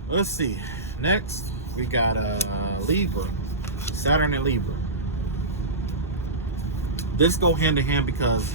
Let's see. Next, we got Libra. Saturn and Libra. This go hand in hand because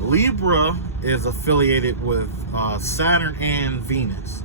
Libra is affiliated with Saturn and Venus.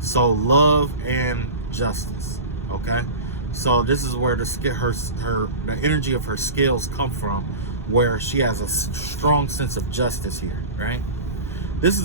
So love and justice. Okay? So this is where the energy of her skills come from, where she has a strong sense of justice here, right? This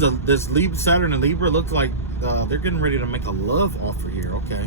Saturn and Libra looks like they're getting ready to make a love offer here. Okay,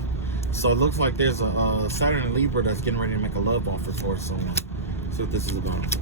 so it looks like there's a Saturn and Libra that's getting ready to make a love offer for someone. See what this is about.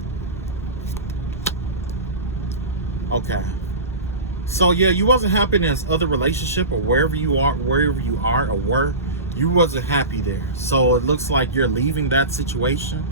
Okay, so yeah, you wasn't happy in this other relationship, or wherever you are, or were, you wasn't happy there. So it looks like you're leaving that situation,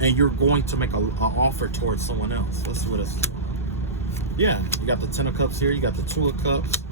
and you're going to make a offer towards someone else. Let's see what it's. Yeah, you got the Ten of Cups here, you got the Two of Cups,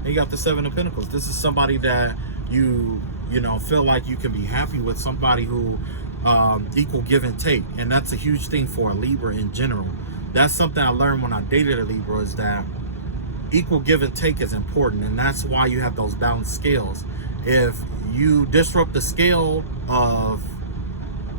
and you got the Seven of Pentacles. This is somebody that you know, feel like you can be happy with, somebody who equal give and take. And that's a huge thing for a Libra in general. That's something I learned when I dated a Libra, is that equal give and take is important, and that's why you have those balanced scales. If you disrupt the scale of,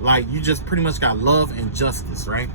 like, you just pretty much got love and justice, right?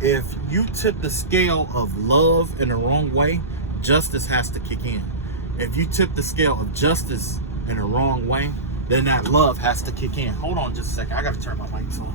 If you tip the scale of love in the wrong way, justice has to kick in. If you tip the scale of justice in the wrong way, then that love has to kick in. Hold on just a second. I got to turn my lights on.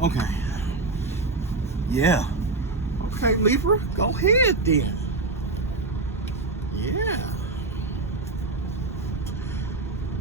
Okay. Yeah. Okay, Libra, go ahead then. Yeah.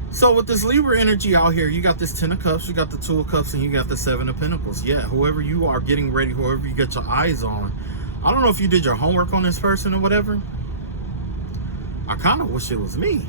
So with this Libra energy out here, you got this Ten of Cups, you got the Two of Cups, and you got the Seven of Pentacles. Yeah, whoever you are getting ready, whoever you get your eyes on. I don't know if you did your homework on this person or whatever. I kind of wish it was me.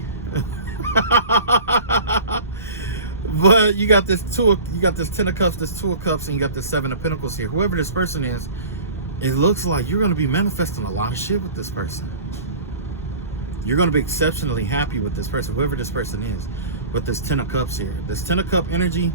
But you got this Ten of Cups, this Two of Cups, and you got this Seven of Pentacles here. Whoever this person is, it looks like you're going to be manifesting a lot of shit with this person. You're going to be exceptionally happy with this person, whoever this person is, with this Ten of Cups here. This Ten of Cup energy,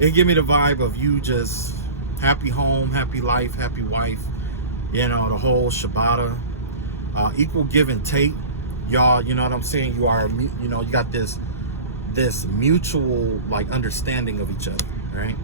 it give me the vibe of you just happy home, happy life, happy wife, you know, the whole Shabbat. Equal give and take. Y'all, you know what I'm saying? You are, you know, you got this mutual, like, understanding of each other, right?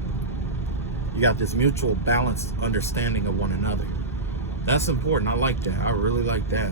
You got this mutual balanced understanding of one another. That's important. I like that. I really like that.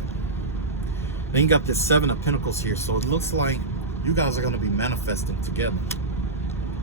Then you got this Seven of Pentacles here. So it looks like you guys are going to be manifesting together.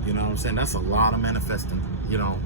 You know what I'm saying? That's a lot of manifesting. You know,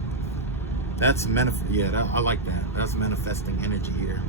that's I like that. That's manifesting energy here.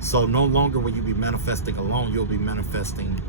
So no longer will you be manifesting alone. You'll be manifesting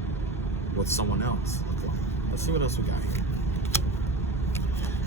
with someone else. Okay. Let's see what else we got here.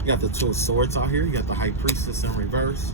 You got the Two of Swords out here. You got the High Priestess in reverse.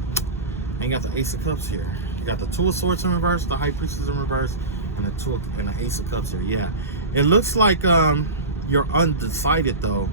And you got the Ace of Cups here. You got the Two of Swords in reverse, the High Priestess in reverse, and the Ace of Cups here. Yeah. It looks like you're undecided, though,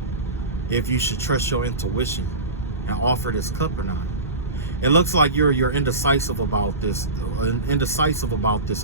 if you should trust your intuition and offer this cup or not. It looks like you're indecisive about this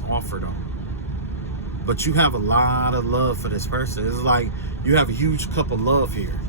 offer, though. But you have a lot of love for this person. It's like you have a huge cup of love here.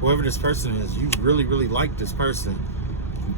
Whoever this person is, you really, really like this person.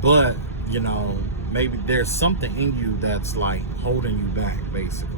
But, you know, maybe there's something in you that's like holding you back, basically.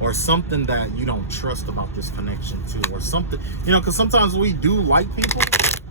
Or something that you don't trust about this connection too. Or something, you know, because sometimes we do like people,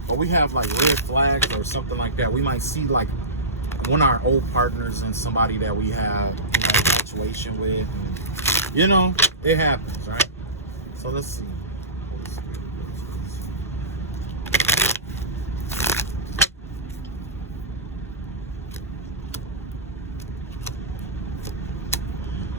but we have like red flags or something like that. We might see like one of our old partners and somebody that we have, you know, a situation with. And, you know, it happens, right? So let's see.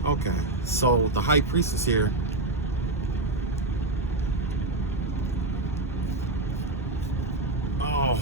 Okay, so the High Priestess here. Oh.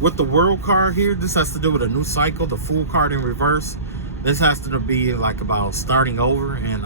With the World card here, this has to do with a new cycle. The Fool card in reverse. This has to be like about starting over and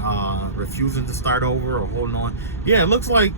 refusing to start over or holding on. Yeah, it looks like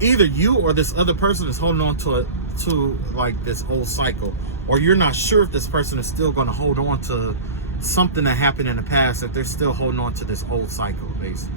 either you or this other person is holding on to like this old cycle, or you're not sure if this person is still going to hold on to something that happened in the past, if they're still holding on to this old cycle, basically,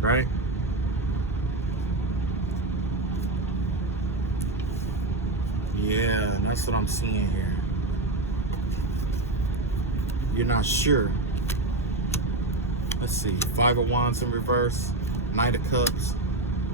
right? Yeah, that's what I'm seeing here. You're not sure. Let's see, Five of Wands in reverse, Knight of Cups,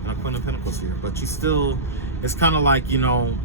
and a Queen of Pentacles here. But you still, it's kind of like, you know,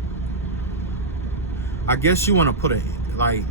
I guess you want to put it, like,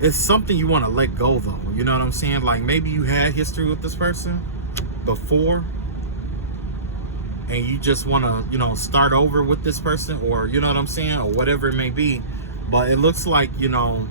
it's something you want to let go, though. You know what I'm saying? Like, maybe you had history with this person before, and you just want to, you know, start over with this person, or, you know what I'm saying, or whatever it may be. But it looks like, you know,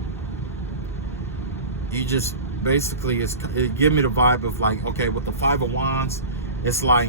you just basically, it give me the vibe of like, okay, with the Five of Wands, it's like,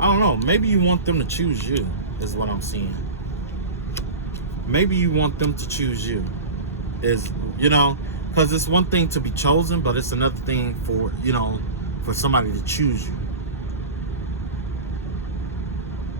I don't know. Maybe you want them to choose you, is what I'm seeing. Maybe you want them to choose you. Is, you know, because it's one thing to be chosen, but it's another thing for, you know, for somebody to choose you.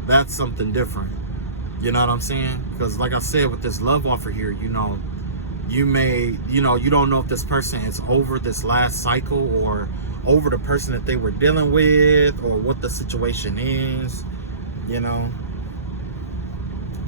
That's something different. You know what I'm saying? Because like I said, with this love offer here, you know, you may, you know, you don't know if this person is over this last cycle or over the person that they were dealing with or what the situation is, you know.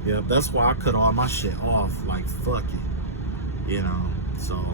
Yeah, that's why I cut all my shit off. Like, fuck it, you know. So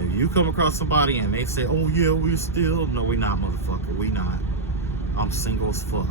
if you come across somebody and they say, oh yeah, we're still, no, we not, motherfucker, we not. I'm single as fuck.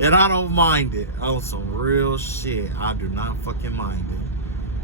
And I don't mind it. On some real shit, I do not fucking mind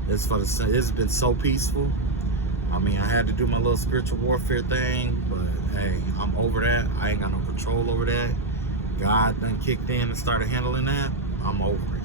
it. It's been so peaceful. I mean, I had to do my little spiritual warfare thing, but hey, I'm over that. I ain't got no control over that. God done kicked in and started handling that. I'm over it.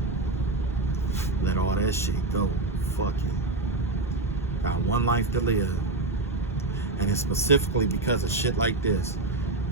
Let all that shit go. Fuck it. Got one life to live. And it's specifically because of shit like this.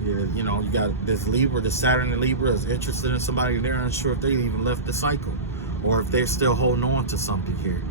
You know, you got this Libra, the Saturn and Libra is interested in somebody. They're unsure if they even left the cycle or if they're still holding on to something here,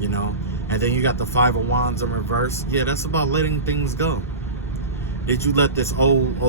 you know. And then you got the Five of Wands in reverse. Yeah, that's about letting things go. Did you let this old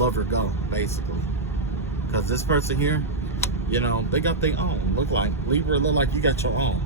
lover go, basically? Because this person here, you know, they got their own. Look like Libra, look like you got your own.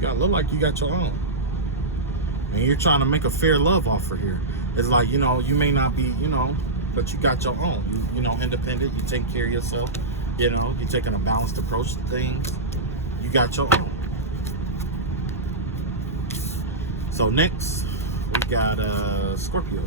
Look like you got your own. And you're trying to make a fair love offer here. It's like, you know, you may not be, you know, but you got your own. You know, independent. You take care of yourself. You know, you're taking a balanced approach to things. You got your own. So next, we got Scorpio.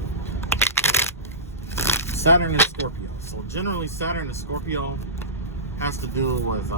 Saturn and Scorpio. So generally, Saturn and Scorpio has to do with.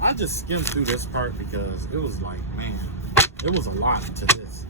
I just skimmed through this part because it was like, man, it was a lot to this.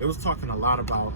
It was talking a lot about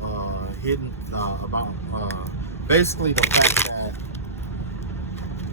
basically the fact that,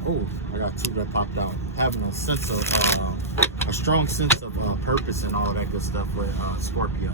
oh, I got two that popped out. Having a sense of, a strong sense of purpose and all of that good stuff with Scorpio.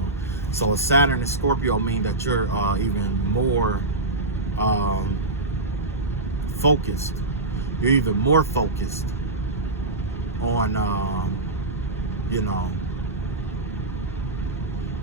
So a Saturn and Scorpio mean that you're even more focused. You're even more focused on, you know,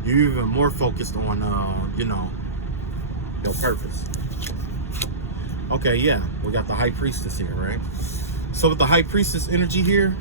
you're even more focused on, you know, your purpose. Okay, yeah, we got the High Priestess here, right? So with the High Priestess energy here,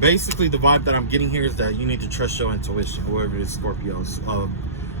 basically the vibe that I'm getting here is that you need to trust your intuition, whoever it is, Scorpios.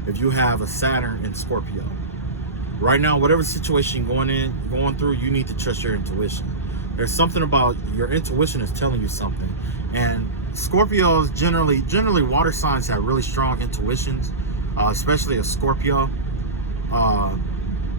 If you have a Saturn in Scorpio, right now, whatever situation you're going through, you need to trust your intuition. There's something about your intuition is telling you something. And Scorpios, generally water signs have really strong intuitions, especially a Scorpio.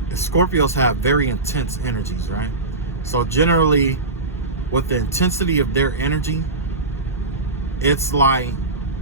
Scorpios have very intense energies, right? So generally, with the intensity of their energy, it's like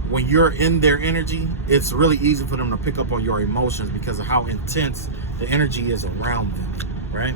when you're in their energy, it's really easy for them to pick up on your emotions because of how intense the energy is around them, right?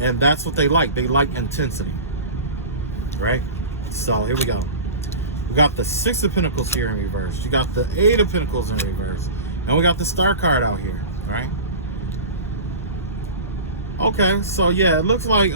And that's what they like. They like intensity, right? So here we go. We got the Six of Pentacles here in reverse. You got the Eight of Pentacles in reverse. And we got the Star card out here, right? Okay, so yeah, it looks like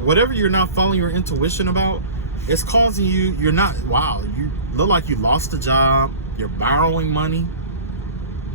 whatever you're not following your intuition about, it's causing you, you look like you lost a job, you're borrowing money,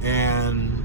and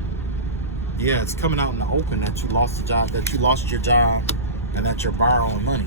yeah, it's coming out in the open that you lost the job, that you lost your job, and that you're borrowing money.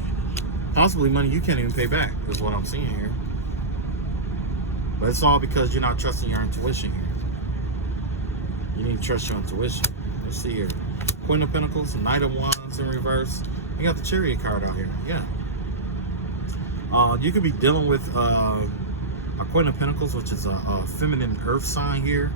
Possibly money you can't even pay back, is what I'm seeing here. But it's all because you're not trusting your intuition here. You need to trust your intuition. Let's see here. Queen of Pentacles, Knight of Wands in reverse. You got the Chariot card out here. Yeah. You could be dealing with a Queen of Pentacles, which is a feminine earth sign here,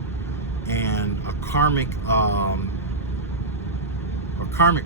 and a karmic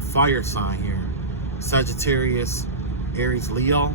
fire sign here. Sagittarius, Aries, Leo,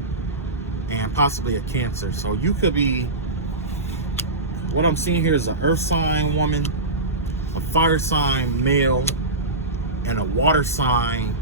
and possibly a Cancer. So you could be, what I'm seeing here is an earth sign woman, a fire sign male, and a water sign,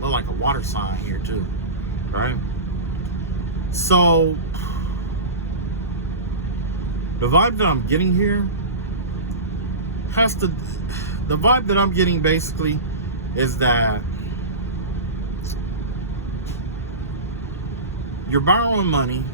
look like a water sign here too, right? So the vibe that I'm getting here has to, the vibe that I'm getting basically is that you're borrowing money.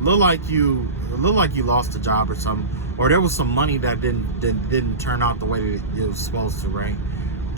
Look like you lost a job or something, or there was some money that didn't turn out the way that it was supposed to, right?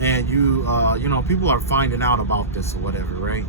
And you know, people are finding out about this or whatever, right?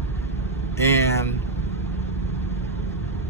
And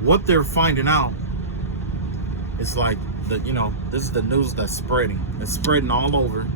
what they're finding out is like you know, this is the news that's spreading. It's spreading all over.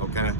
Okay,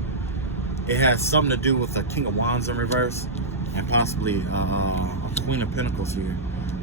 it has something to do with the King of Wands in reverse and possibly a Queen of Pentacles here.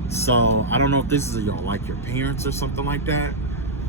So I don't know if this is like your parents or something like that.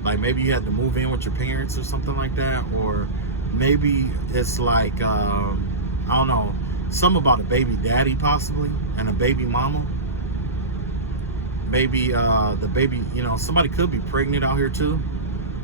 Like maybe you had to move in with your parents or something like that, or maybe it's like I don't know, something about a baby daddy possibly and a baby mama. Maybe the baby, you know, somebody could be pregnant out here too.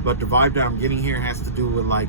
But the vibe that I'm getting here has to do with like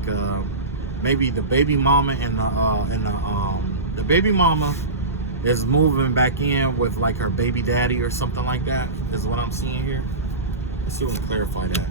maybe the baby mama and the baby mama is moving back in with like her baby daddy or something like that, is what I'm seeing here. Let's see if we can clarify that.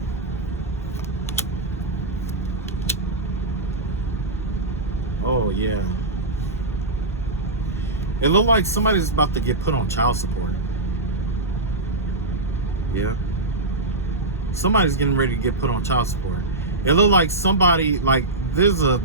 Oh yeah. It looked like somebody's about to get put on child support. Yeah. Somebody's getting ready to get put on child support. It looked like somebody, like there's a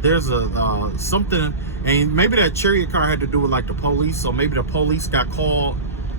something, and maybe that chariot car had to do with like the police. So maybe the police got called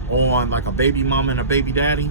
on like a baby mama and a baby daddy,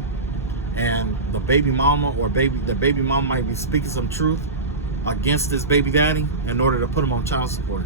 and the baby mama or the baby mama might be speaking some truth against this baby daddy in order to put him on child support.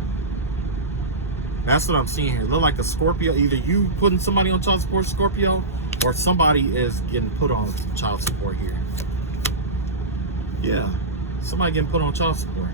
That's what I'm seeing here. It look like a Scorpio. Either you putting somebody on child support, Scorpio, or somebody is getting put on child support here. Yeah, somebody getting put on child support.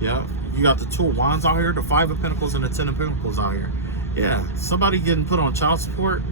Yeah, you got the Two of Wands out here, the Five of Pentacles, and the Ten of Pentacles out here. Yeah, somebody getting put on child support,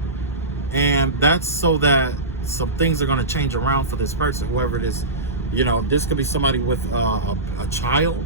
and that's so that some things are going to change around for this person, whoever it is. You know, this could be somebody with a child.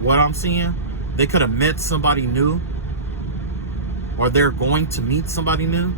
What I'm seeing, they could have met somebody new, or they're going to meet somebody new.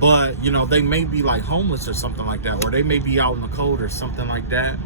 But, you know, they may be like homeless or something like that, or they may be out in the cold or something like that,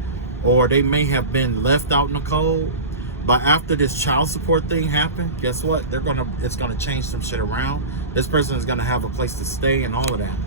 or they may have been left out in the cold. But after this child support thing happened, guess what? It's gonna change some shit around. This person is gonna have a place to stay and all of that.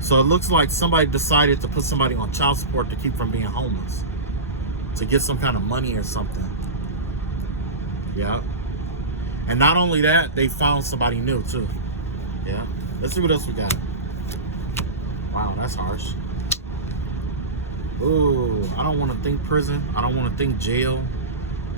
So it looks like somebody decided to put somebody on child support to keep from being homeless, to get some kind of money or something. Yeah. And not only that, they found somebody new too. Yeah. Let's see what else we got. Wow, that's harsh. Ooh, I don't want to think prison. I don't want to think jail.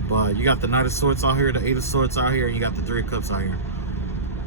But you got the Knight of Swords out here, the Eight of Swords out here, and you got the Three of Cups out here.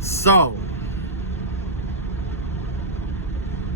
So,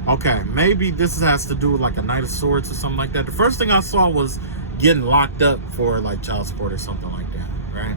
okay, maybe this has to do with like a Knight of Swords or something like that. The first thing I saw was getting locked up for like child support or something like that, right?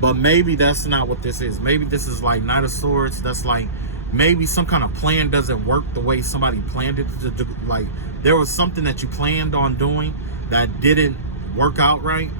But maybe that's not what this is. Maybe this is like Knight of Swords. That's like maybe some kind of plan doesn't work the way somebody planned it to do. Like there was something that you planned on doing that didn't work out right.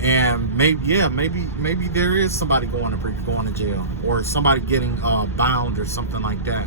And maybe, yeah, maybe there is somebody going to jail, or somebody getting bound or something like that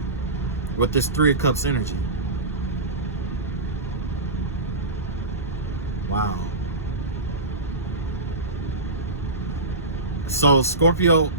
with this Three of Cups energy. Wow. So Scorpio,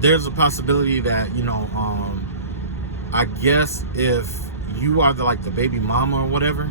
there's a possibility that, you know, I guess if you are like the baby mama or whatever,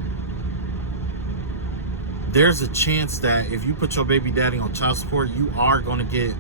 there's a chance that if you put your baby daddy on child support, you are going to get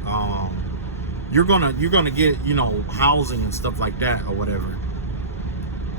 you're gonna get, you know, housing and stuff like that or whatever.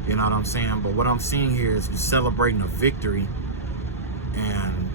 You know what I'm saying? But what I'm seeing here is you celebrating a victory, and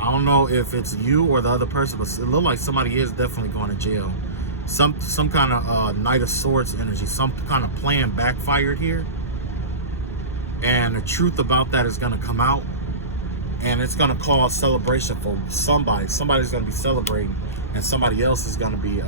I don't know if it's you or the other person, but it looks like somebody is definitely going to jail. Some kind of Knight of Swords energy, some kind of plan backfired here, and the truth about that is going to come out. And it's going to cause celebration for somebody. Somebody's going to be celebrating, and somebody else is going to be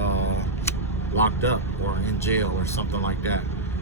locked up or in jail or something like that,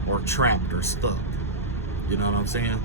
or trapped or stuck. You know what I'm saying?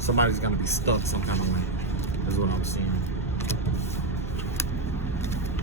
Somebody's going to be stuck some kind of way, is what I'm seeing.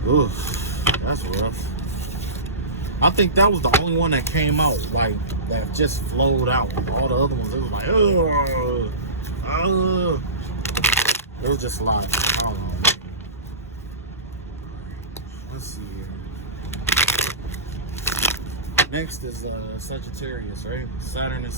Oof, that's rough. I think that was the only one that came out, like, that just flowed out. All the other ones, it was like, It was just a lot. I don't know. Maybe. Let's see here. Next is Sagittarius, right? Saturn and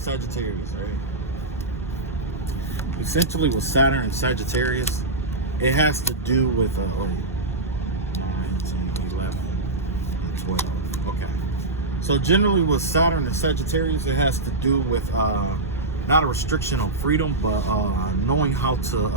Sagittarius, right? Essentially, with Saturn and Sagittarius, it has to do with 9, 10, 11, and 12. Okay. So generally, with Saturn and Sagittarius, it has to do with not a restriction on freedom, but knowing how to.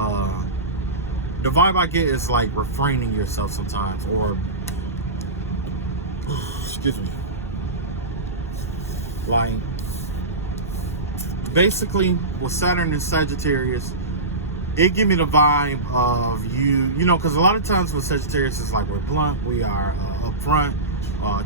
The vibe I get is like refraining yourself sometimes, or excuse me, like basically with Saturn and Sagittarius, it give me the vibe of you know, because a lot of times with Sagittarius, it's like we're blunt, we are upfront,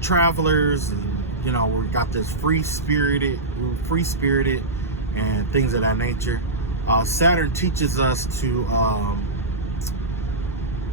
travelers, and you know, we got this free spirited, and things of that nature. Saturn teaches us to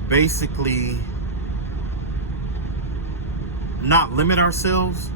basically not limit ourselves,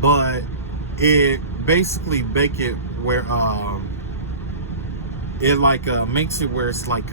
but it basically make it where it like makes it where it's like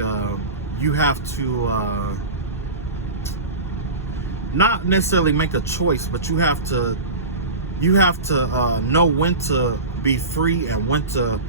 you have to not necessarily make a choice, but you have to know when to be free and when to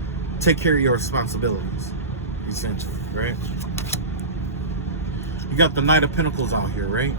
take care of your responsibilities, essentially, right? You got the Knight of Pentacles out here, right?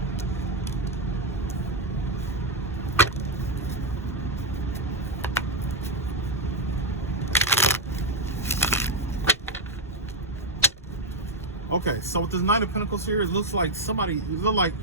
Okay, so with this Knight of Pentacles here, it looks like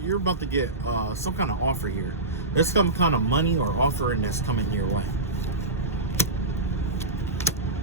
you're about to get some kind of offer here. There's some kind of money or offering that's coming your way.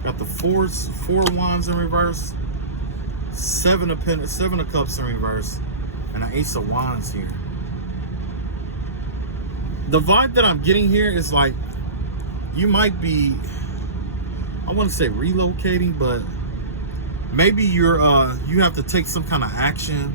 Got the four wands in reverse, seven of cups in reverse, and an ace of wands here. The vibe that I'm getting here is like you might be, I want to say relocating, but maybe you have to take some kind of action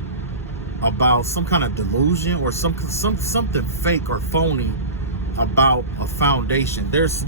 about some kind of delusion or something fake or phony about a foundation. There's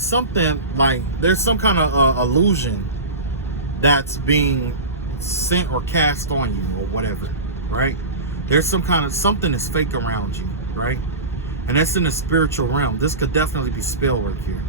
some kind of illusion that's being sent or cast on you or whatever, right? There's something that's fake around you, right? And that's in the spiritual realm. This could definitely be spell work here.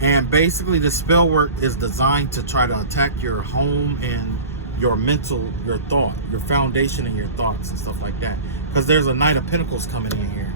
And basically the spell work is designed to try to attack your home and your mental, your thought, your foundation and your thoughts and stuff like that. Because there's a Knight of Pentacles coming in here.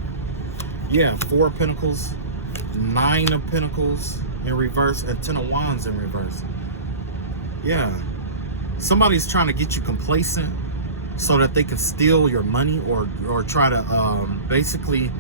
Yeah, 4 of Pentacles, 9 of Pentacles in reverse, and 10 of Wands in reverse. Yeah. Somebody's trying to get you complacent so that they can steal your money or try to basically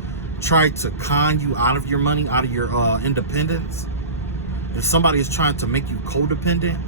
try to con you out of your money, out of your independence. If somebody is trying to make you codependent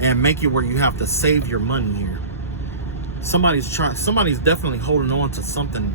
and make it where you have to save your money here. Somebody's definitely holding on to something.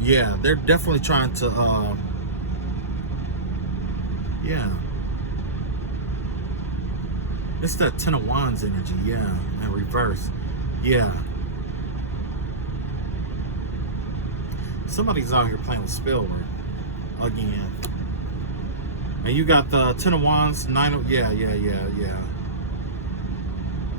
Yeah, they're definitely trying to yeah. It's that 10 of Wands energy, yeah, in reverse. Yeah. Somebody's out here playing with spell work again. And you got the 10 of Wands, 9 of, yeah.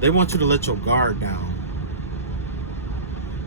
They want you to let your guard down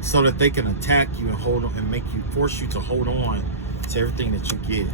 so that they can attack you and hold on and force you to hold on to everything that you get.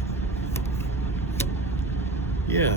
Yeah.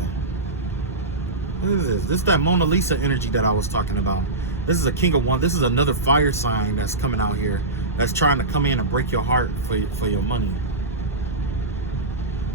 What is this? This is that Mona Lisa energy that I was talking about. This is a King of Wands. This is another fire sign that's coming out here that's trying to come in and break your heart for your money.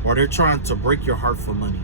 Or they're trying to break your heart for money.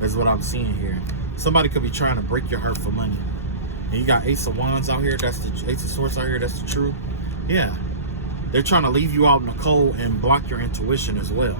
That's what I'm seeing here. Somebody could be trying to break your heart for money. And you got Ace of Wands out here. That's the Ace of Swords out here. That's the truth. Yeah. They're trying to leave you out in the cold and block your intuition as well.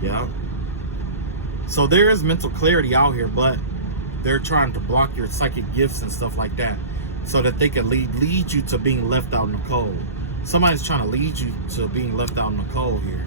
Yeah. So there is mental clarity out here, but they're trying to block your psychic gifts and stuff like that so that they can lead you to being left out in the cold. Somebody's trying to lead you to being left out in the cold here.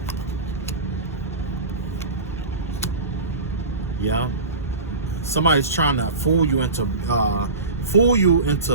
Yeah. Somebody's trying to fool you into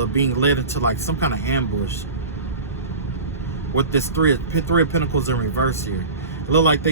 being led into like some kind of ambush with this three of Pentacles in reverse here. It look like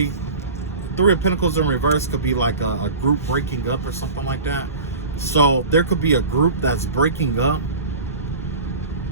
Three of Pentacles in reverse could be like a group breaking up or something like that. So there could be a group that's breaking up,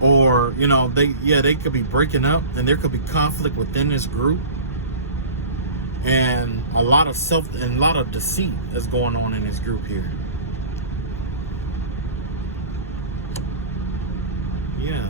or, you know, they could be breaking up, and there could be conflict within this group, and a lot of deceit is going on in this group here. Yeah,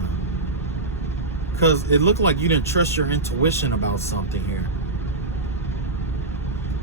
because it looked like you didn't trust your intuition about something here.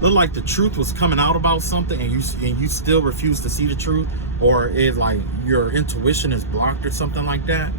Looked like the truth was coming out about something, and you still refuse to see the truth, or it's like your intuition is blocked or something like that,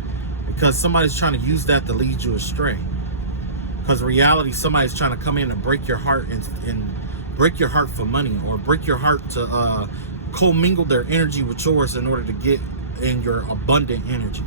because somebody's trying to use that to lead you astray. Because in reality, somebody's trying to come in and break your heart and break your heart for money, or break your heart to commingle their energy with yours in order to get in your abundant energy.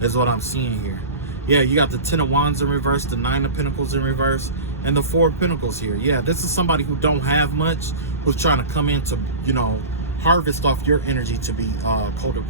Is what I'm seeing here. Yeah, you got the Ten of Wands in reverse, the Nine of Pentacles in reverse, and the Four of Pentacles here. Yeah, this is somebody who don't have much, who's trying to come in to, you know, harvest off your energy to be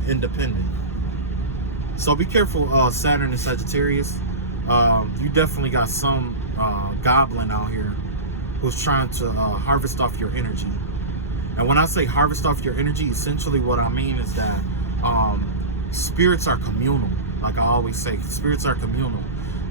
independent. So be careful, Saturn and Sagittarius. You definitely got some goblin out here who's trying to harvest off your energy. And when I say harvest off your energy, essentially what I mean is that spirits are communal. Like I always say, spirits are communal.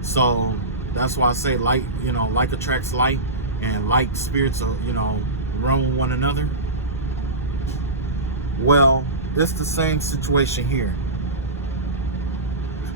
So that's why I say light, you know, like attracts light, and light spirits, you know, run with one another. Well, it's the same situation here.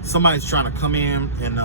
Somebody's trying to come in and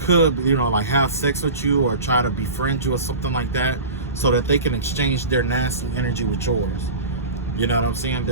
could, you know, like have sex with you or try to befriend you or something like that, so that they can exchange their nasty energy with yours. You know what I'm saying?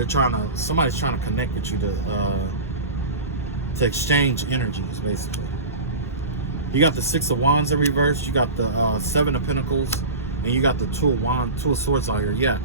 Somebody's trying to connect with you to exchange energies, basically. You got the Six of Wands in reverse. You got the Seven of Pentacles, and you got the Two of Swords out here. Yeah,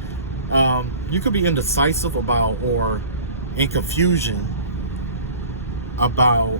you could be indecisive about, or in confusion about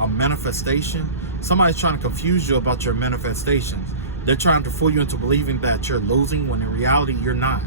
a manifestation. Somebody's trying to confuse you about your manifestations. They're trying to fool you into believing that you're losing, when in reality you're not.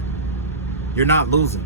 You're not losing.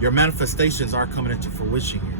Your manifestations are coming into fruition here.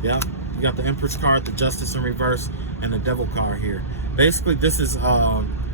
Yeah, you got the Empress card, the Justice in reverse, and the Devil card here. Basically, this is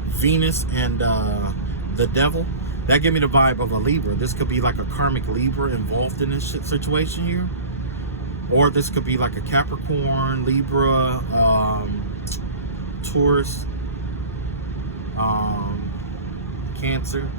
Venus and the Devil. That gave me the vibe of a Libra. This could be like a karmic Libra involved in this situation here, or this could be like a Capricorn, Libra, Taurus, Cancer.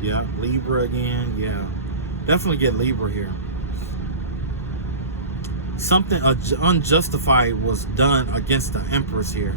Yeah, Libra again. Yeah, definitely get Libra here. Something unjustified was done against the Empress here,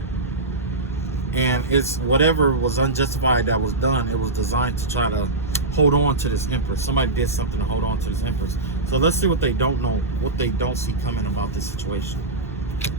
and it's whatever was unjustified that was done, it was designed to try to hold on to this Empress. Somebody did something to hold on to this Empress. So let's see what they don't know, what they don't see coming about this situation.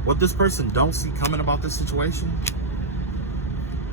What this person don't see coming about this situation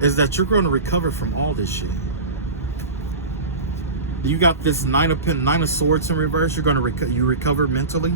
is that you're going to recover from all this shit. You got this Nine of Swords in reverse. You're going to recover mentally.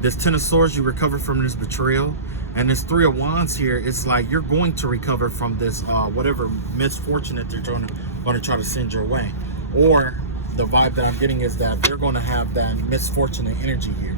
This Ten of Swords, you recover from this betrayal. And this Three of Wands here, it's like you're going to recover from this whatever misfortune that they're going to try to send your way. Or the vibe that I'm getting is that they're going to have that misfortune and energy here.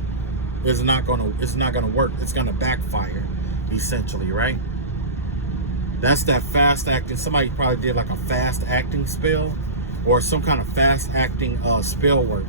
It's not going to work. It's going to backfire, essentially, right? That's that fast acting. Somebody probably did like a fast acting spell, or some kind of fast acting spell work.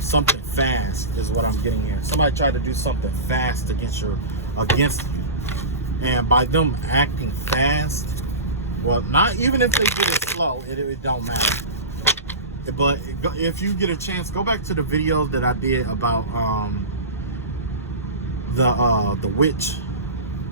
Something fast is what I'm getting here. Somebody tried to do something fast against you. And by them acting fast, well, not even if they do it slow, it don't matter. But if you get a chance, go back to the video that I did about the witch.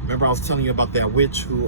Remember I was telling you about that witch who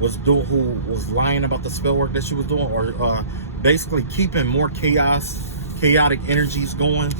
was lying about the spell work that she was doing, or basically keeping more chaotic energies going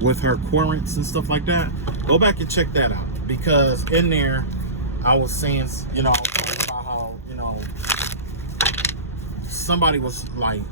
with her querents and stuff like that. Go back and check that out, because in there I was saying, you know, about how, you know, somebody was like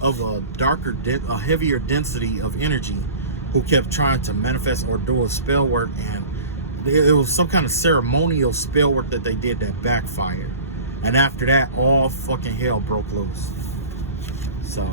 of a heavier density of energy who kept trying to manifest or do a spell work, and it was some kind of ceremonial spell work that they did that backfired. And after that, all fucking hell broke loose. So,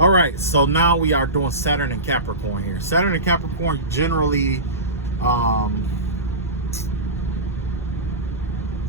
all right, so now we are doing Saturn and Capricorn here. Saturn and Capricorn generally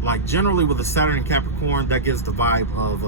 like generally with the Saturn and Capricorn, that gives the vibe of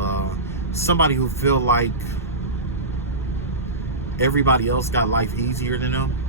somebody who feel like everybody else got life easier than them.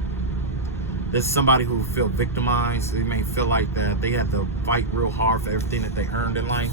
There's somebody who feel victimized. They may feel like that they had to fight real hard for everything that they earned in life,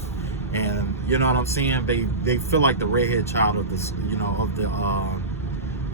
and you know what I'm saying. They feel like the redhead child of this, you know,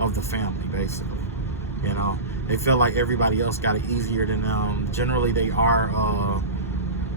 of the family, basically. You know, they feel like everybody else got it easier than them. Generally, they are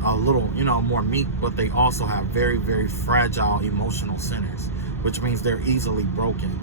a little, you know, more meek, but they also have very, very fragile emotional centers, which means they're easily broken.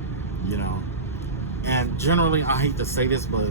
You know, and generally, I hate to say this, but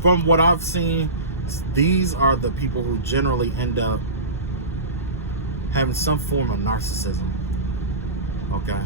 from what I've seen, these are the people who generally end up having some form of narcissism. Okay,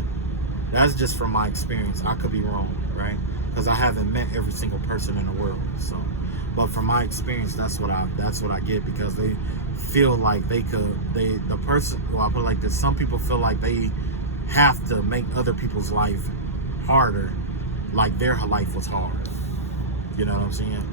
that's just from my experience. I could be wrong, right? Because I haven't met every single person in the world. So, but from my experience, that's what I get, because they feel like the person. Well, I put it like this: some people feel like they have to make other people's life harder, like their life was hard. You know what I'm saying?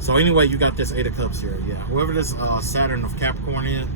So anyway, you got this 8 of Cups here. Yeah, whoever this Saturn of Capricorn is,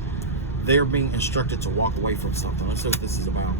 they're being instructed to walk away from something. Let's see what this is about.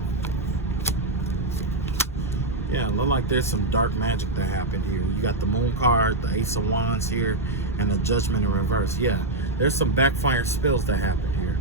Yeah, look like there's some dark magic that happened here. You got the Moon card, the Ace of Wands here, and the Judgment in reverse. Yeah, there's some backfire spells that happened here.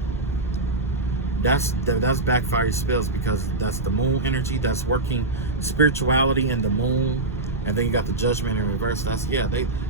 That's backfire spells, because that's the Moon energy that's working spirituality in the Moon. And then you got the Judgment in reverse. That's, yeah,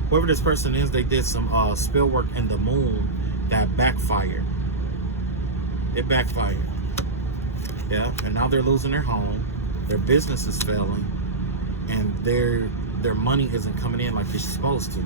whoever this person is, they did some spell work in the Moon that backfired. It backfired. Yeah, and now they're losing their home. Their business is failing, and their money isn't coming in like it's supposed to.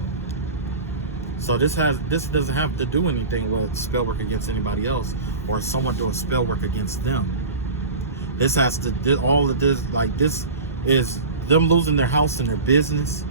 So this doesn't have to do anything with spell work against anybody else or someone doing spell work against them. This has to all of this, like, this is them losing their house and their business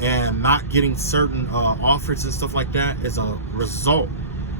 and not getting certain offers and stuff like that is a result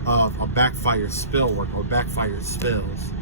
of a backfired spell work or backfired spells.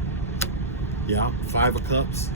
Yeah, 5 of Cups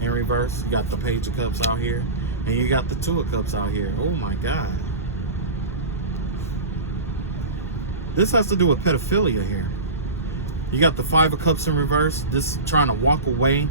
in reverse. You got the Page of Cups out here, and you got the 2 of Cups out here. Oh my God. This has to do with pedophilia here. You got the 5 of Cups in reverse. This trying to walk away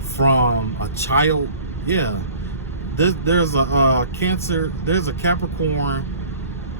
from a child. Yeah. There's a Cancer. There's a Capricorn.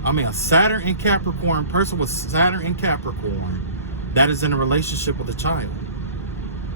I mean, a Saturn and Capricorn person with Saturn and Capricorn that is in a relationship with a child.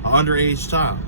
An underage child,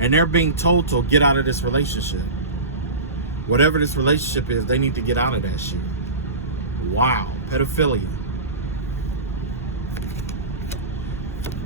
and they're being told to get out of this relationship. Whatever this relationship is, they need to get out of that shit. Wow, pedophilia.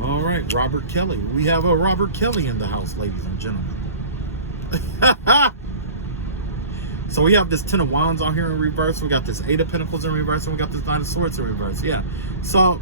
All right, Robert Kelly. We have a Robert Kelly in the house, ladies and gentlemen. So we have this 10 of Wands out here in reverse. We got this 8 of Pentacles in reverse, and we got this 9 of Swords in reverse. Yeah, so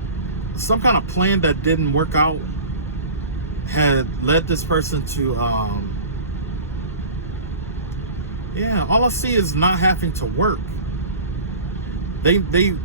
some kind of plan that didn't work out had led this person to yeah, all I see is not having to work. They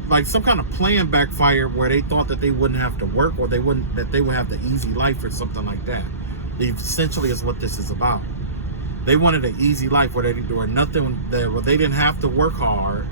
like some kind of plan backfired where they thought that they wouldn't have to work, or that they would have the easy life or something like that. Essentially is what this is about. They wanted an easy life where they didn't do nothing, where they didn't have to work hard.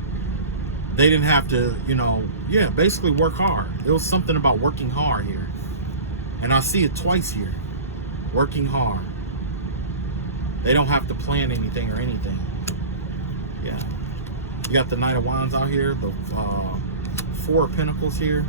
They didn't have to, you know, yeah, basically work hard. It was something about working hard here. And I see it twice here. Working hard. They don't have to plan anything or anything. Yeah. You got the Knight of Wands out here. The 4 of Pentacles here.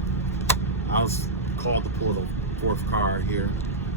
I was called to pull the 4th card here.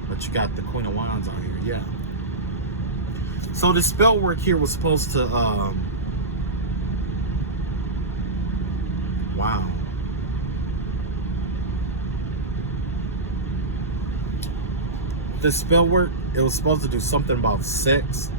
But you got the Queen of Wands out here. Yeah. So the spell work here was supposed to... wow. This spell work, it was supposed to do something about sex.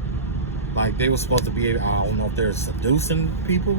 Like they were supposed to be, I don't know if they're seducing people,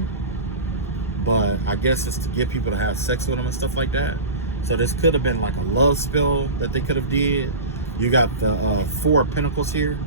but I guess it's to get people to have sex with them and stuff like that. So this could have been like a love spell that they could have did. You got the 4 of Pentacles here.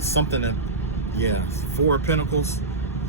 Something that, yeah, 4 of Pentacles.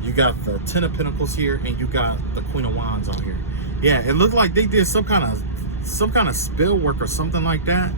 You got the 10 of Pentacles here, and you got the Queen of Wands out here. Yeah, it looked like they did some kind of spell work or something like that.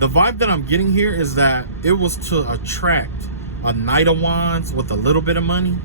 The vibe that I'm getting here is that it was to attract a Knight of Wands with a little bit of money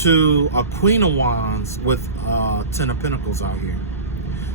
to a Queen of Wands with 10 of Pentacles out here.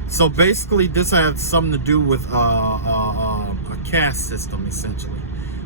So basically, this had something to do with a caste system, essentially.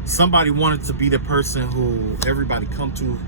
Somebody wanted to be the person who everybody come to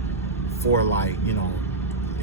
for, like, you know,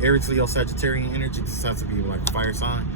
Aries, Leo, Sagittarian energy. This has to be like a fire sign.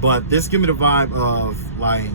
But this give me the vibe of, like,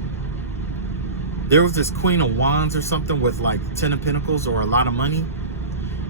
there was this Queen of Wands or something with like 10 of Pentacles or a lot of money.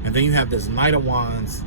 And then you have this Knight of Wands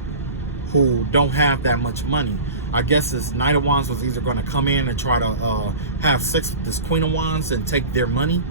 who don't have that much money. I guess this Knight of Wands was either going to come in and try to have sex with this Queen of Wands and take their money,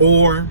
or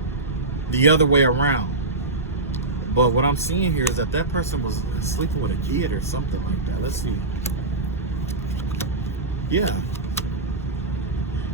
the other way around. But what I'm seeing here is that that person was sleeping with a kid or something like that. Let's see. Yeah.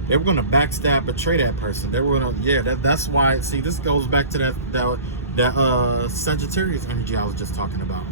They were going to backstab, betray that person. They were going to, yeah, that's why, see, this goes back to that Sagittarius energy I was just talking about.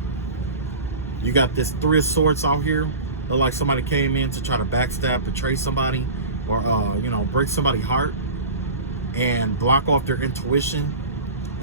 You got this Three of Swords out here. Look like somebody came in to try to backstab, betray somebody, or you know, break somebody's heart and block off their intuition,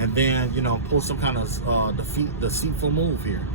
and then, you know, pull some kind of deceitful move here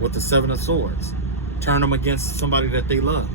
with the Seven of Swords. Turn them against somebody that they love.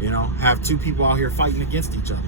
You know, have two people out here fighting against each other.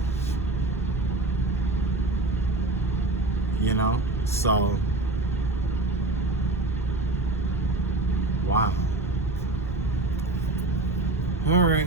You know, so wow. All right,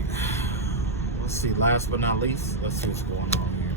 let's see, last but not least, let's see what's going on here.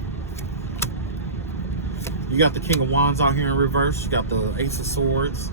You got the King of Wands out here in reverse. You got the Ace of Swords,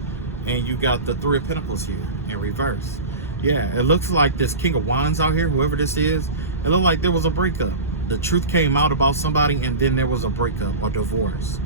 and you got the Three of Pentacles here in reverse. Yeah, it looks like this King of Wands out here, whoever this is, it looked like there was a breakup. The truth came out about somebody, and then there was a breakup or divorce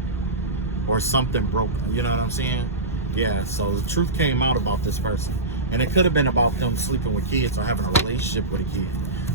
or something broke. You know what I'm saying? Yeah, so the truth came out about this person. And it could have been about them sleeping with kids or having a relationship with a kid.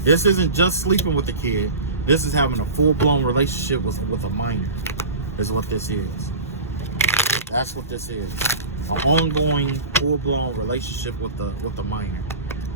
This isn't just sleeping with a kid. This is having a full-blown relationship with a minor, is what this is. That's what this is. An ongoing, full-blown relationship with the minor.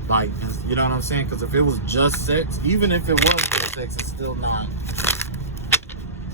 Like, you know what I'm saying? Because if it was just sex, even if it was just sex, it's still not,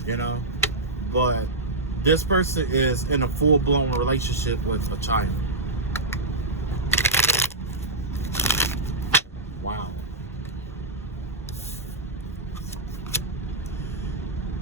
you know? But this person is in a full-blown relationship with a child.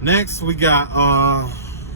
Next, we got,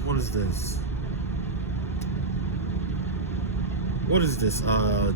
what is this? What is this?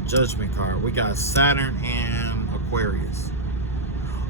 Judgment card. We got Saturn and Aquarius.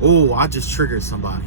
Oh, I just triggered somebody.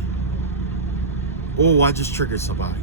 Oh, I just triggered somebody.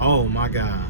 Oh, my God.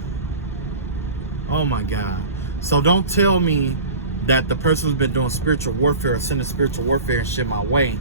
Oh, my God. So don't tell me that the person who's been doing spiritual warfare or sending spiritual warfare and shit my way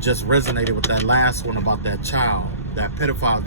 just resonated with that last one about that child, that pedophile,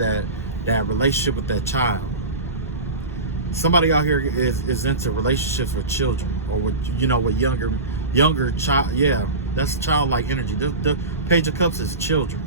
that relationship with that child. Somebody out here is into relationships with children, or with, you know, with younger child. Yeah, that's childlike energy. The Page of Cups is children.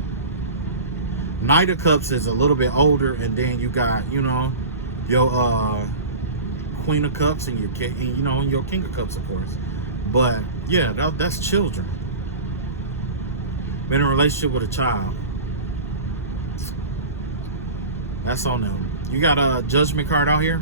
Knight of Cups is a little bit older, and then you got, you know, your Queen of Cups and your King of Cups, of course. But yeah, that's children. Been in a relationship with a child. That's on them. You got a Judgment card out here.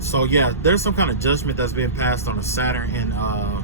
So yeah, there's some kind of judgment that's being passed on a Saturn and I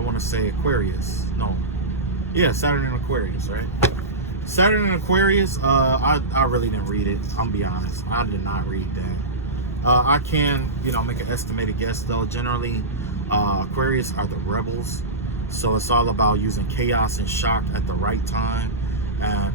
want to say Aquarius. No, yeah, Saturn and Aquarius, right? Saturn and Aquarius. I really didn't read it. I'm be honest, I did not read that. I can, you know, make an estimated guess though. Generally, Aquarius are the rebels. So it's all about using chaos and shock at the right time,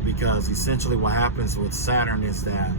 because essentially what happens with Saturn is that,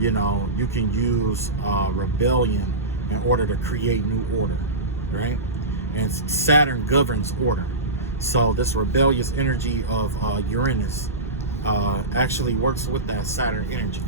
you know, you can use rebellion in order to create new order, right? And Saturn governs order. So this rebellious energy of Uranus actually works with that Saturn energy,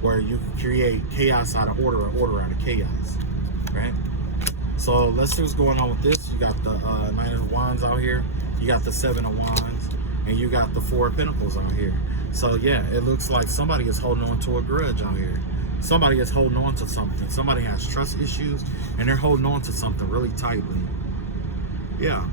where you can create chaos out of order or order out of chaos, right? So let's see what's going on with this. You got the Nine of Wands out here. You got the Seven of Wands. And you got the Four of Pentacles out here. So yeah, it looks like somebody is holding on to a grudge out here. Somebody is holding on to something. Somebody has trust issues, and they're holding on to something really tightly. Yeah.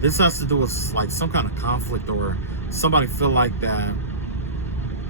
This has to do with like some kind of conflict, or somebody feel like that,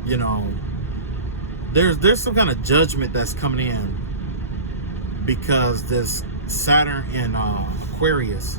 you know, there's some kind of judgment that's coming in, because this Saturn in Aquarius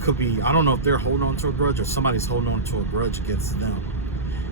could be, I don't know if they're holding on to a grudge or somebody's holding on to a grudge against them,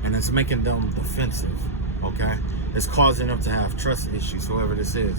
and it's making them defensive. Okay, it's causing them to have trust issues, whoever this is.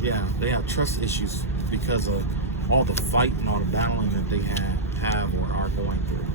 Yeah, they have trust issues because of all the fight and all the battling that they have or are going through.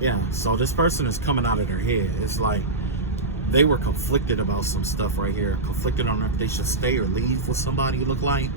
Yeah, so this person is coming out of their head. It's like they were conflicted about some stuff right here. Conflicted on if they should stay or leave with somebody, it looked like.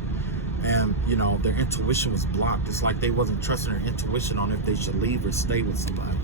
And, you know, their intuition was blocked. It's like they wasn't trusting their intuition on if they should leave or stay with somebody.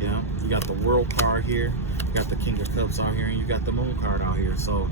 You know, you got the World card here. You got the King of Cups out here. And you got the Moon card out here. So,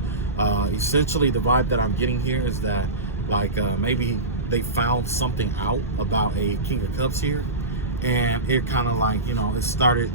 essentially, the vibe that I'm getting here is that, like, maybe they found something out about a King of Cups here. And it kind of like, you know, it started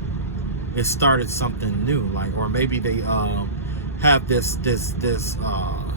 something new, like, or maybe they have this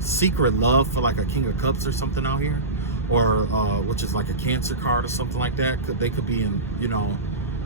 secret love for like a King of Cups or something out here, or which is like a Cancer card or something like that. They could be in, you know,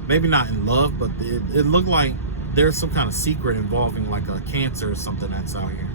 maybe not in love, but it looked like there's some kind of secret involving like a Cancer or something that's out here.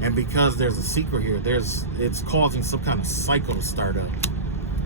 And because there's a secret here, it's causing some kind of cycle to start up,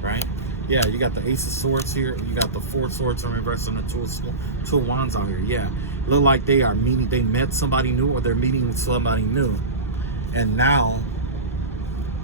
right? Yeah, you got the Ace of Swords here. You got the Four of Swords in reverse and the Two of Wands out here. Yeah, look like they met somebody new, or they're meeting with somebody new. And now,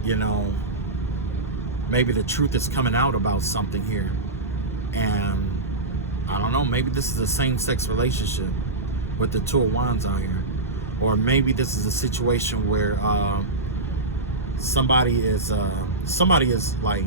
you know, maybe the truth is coming out about something here. And I don't know, maybe this is a same-sex relationship with the Two of Wands out here. Or maybe this is a situation where somebody is like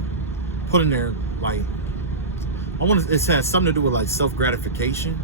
putting their, like, it has something to do with like self-gratification,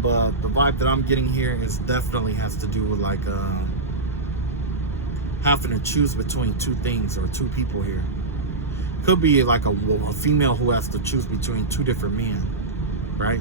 but the vibe that I'm getting here is definitely has to do with like having to choose between two things or two people here. Could be like a female who has to choose between two different men, right?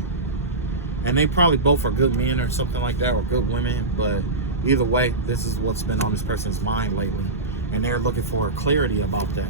And they probably both are good men or something like that, or good women, but either way, this is what's been on this person's mind lately. And they're looking for clarity about that.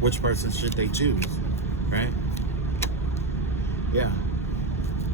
Which person should they choose, right? Yeah.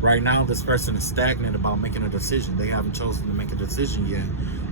Right now, this person is stagnant about making a decision. They haven't chosen to make a decision yet.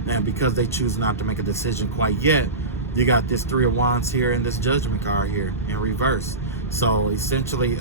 And because they choose not to make a decision quite yet, you got this Three of Wands here and this Judgment card here in reverse. So essentially,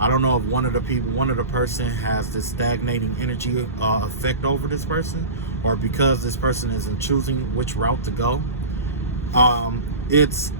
I don't know if one of the person has this stagnating energy effect over this person, or because this person isn't choosing which route to go. It's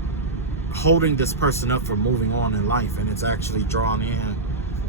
holding this person up for moving on in life, and it's actually drawing in,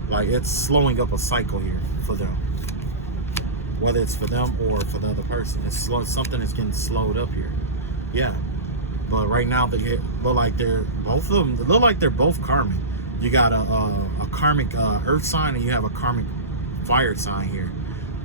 like, it's slowing up a cycle here for them, whether it's for them or for the other person. Something is getting slowed up here. Yeah, but right now they look like both of them look like they're both karmic. You got a karmic earth sign, and you have a karmic fire sign here.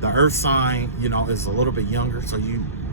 The earth sign, you know, is a little bit younger, so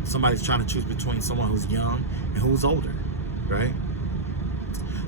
somebody's trying to choose between someone who's young and who's older, right?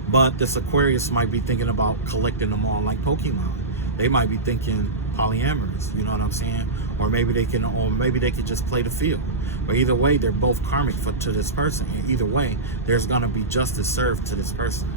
But this Aquarius might be thinking about collecting them all like Pokemon. They might be thinking polyamorous, you know what I'm saying? Or maybe they can just play the field. But either way, they're both karmic to this person. And either way, there's gonna be justice served to this person.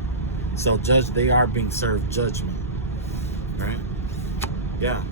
So they are being served judgment, right? Yeah.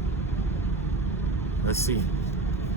Let's see.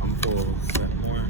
I'm full set more.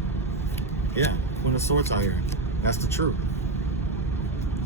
Yeah, Queen of Swords out here. That's the truth.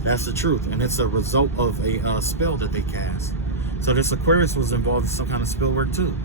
That's the truth, and it's a result of a spell that they cast. So this Aquarius was involved in some kind of spell work too.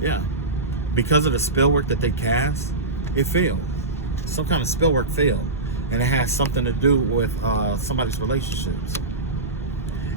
Yeah, because of the spell work that they cast, it failed. Some kind of spell work failed, and it has something to do with somebody's relationships.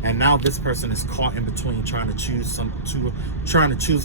And now this person is caught in between, trying to choose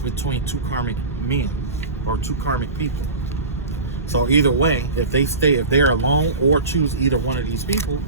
between two karmic men or two karmic people. So either way, if they're alone or choose either one of these people,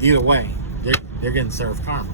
either way, they're getting served karma.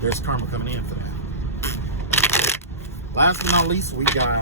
There's karma coming in for that. Last but not least, we got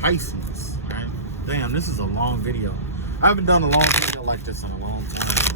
Pisces, right? Damn, this is a long video. I haven't done a long video like this in a long time.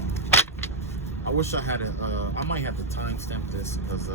I wish I had it. I might have to timestamp this because,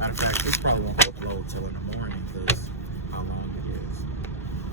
matter of fact, this probably won't upload till in the morning because how long it is.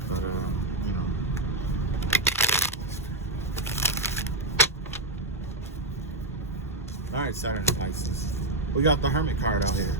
But, you know. All right, Saturn and Pisces. We got the Hermit card out here.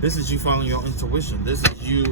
This is you following your intuition. This is you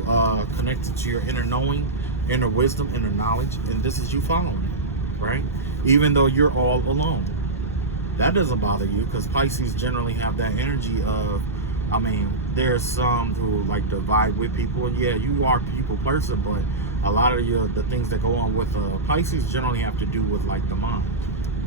connected to your inner knowing, inner wisdom, inner knowledge, and this is you following it, right? Even though you're all alone. That doesn't bother you, because Pisces generally have that energy of, I mean, there's some who like to vibe with people, and yeah, you are a people person, but a lot of the things that go on with Pisces generally have to do with like the mind.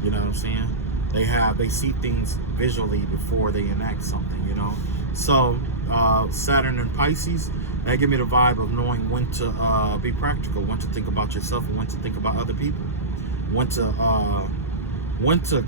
You know what I'm saying? They see things visually before they enact something, you know? So Saturn and Pisces, that give me the vibe of knowing when to be practical, when to think about yourself, and when to think about other people, when to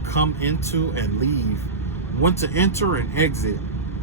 come into and leave, when to enter and exit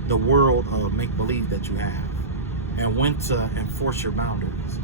the world of make-believe that you have, and when to enforce your boundaries.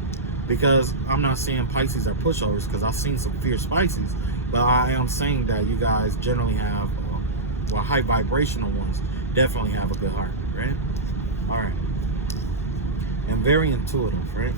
Because I'm not saying Pisces are pushovers, because I've seen some fierce Pisces, but I am saying that you guys generally have, well, high vibrational ones definitely have a good heart, right? All right. And very intuitive, right?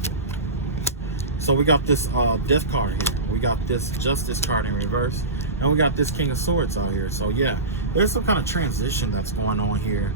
So we got this Death card here. We got this Justice card in reverse. And we got this King of Swords out here. So yeah, there's some kind of transition that's going on here.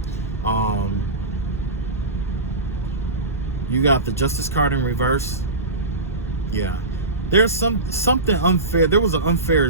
You got the Justice card in reverse. Yeah. There's something unfair. There was an unfair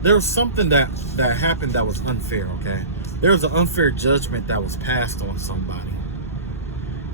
there was something that happened that was unfair, okay? There was an unfair judgment that was passed on somebody.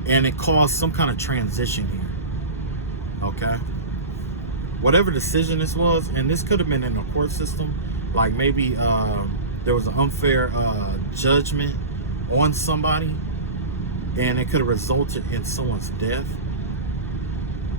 And it caused some kind of transition here. Okay? Whatever decision this was, and this could have been in the court system, like maybe there was an unfair judgment on somebody, and it could have resulted in someone's death,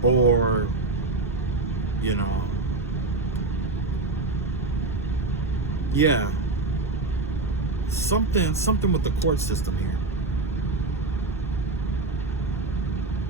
or, you know, yeah, something with the court system here.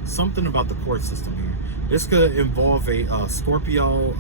Something about the court system here. This could involve a Scorpio,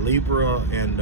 Libra, and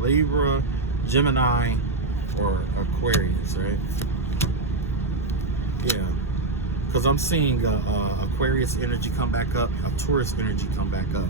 Libra, Gemini, or Aquarius, right? Yeah, because I'm seeing Aquarius energy come back up, a Taurus energy come back up.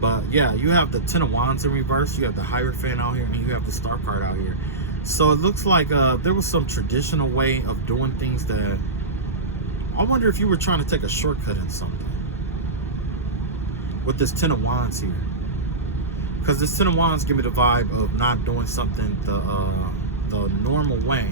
But yeah, you have the Ten of Wands in reverse, you have the Hierophant out here, and you have the Star card out here. So it looks like there was some traditional way of doing things that, I wonder if you were trying to take a shortcut in something with this Ten of Wands here. Because this Ten of Wands give me the vibe of not doing something the normal way.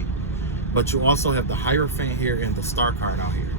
But you also have the Hierophant here and the Star card out here.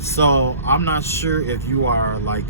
So I'm not sure if you are like,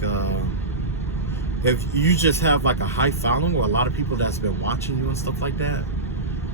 if you just have like a high following, or a lot of people that's been watching you and stuff like that,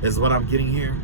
is what I'm getting here.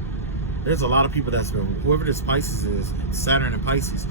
There's a lot of people that's been, whoever this Pisces is, Saturn and Pisces,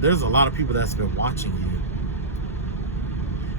there's a lot of people that's been watching you.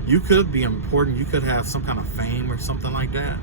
You could be important, you could have some kind of fame or something like that.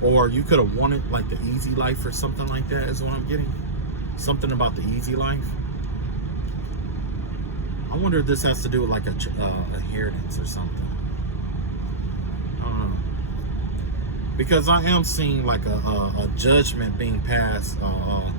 Or you could have wanted like the easy life or something like that, is what I'm getting. Something about the easy life. I wonder if this has to do with like a inheritance or something. I don't know. Because I am seeing like a judgment being passed, an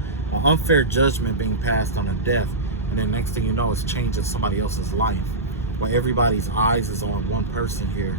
unfair judgment being passed on a death, and then next thing you know, it's changing somebody else's life, where everybody's eyes is on one person here.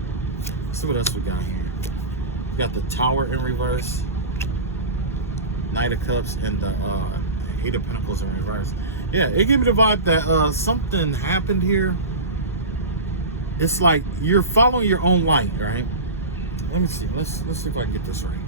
Let's see what else we got here. We got the Tower in reverse, Knight of Cups, and the Eight of Pentacles in reverse. Yeah, it gave me the vibe that something happened here. It's like you're following your own light, right? Let me see. Let's see if I can get this right.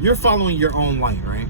You're following your own light, right?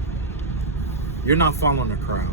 You're not following the crowd.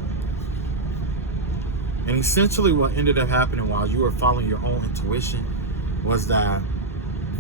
And essentially what ended up happening while you were following your own intuition was that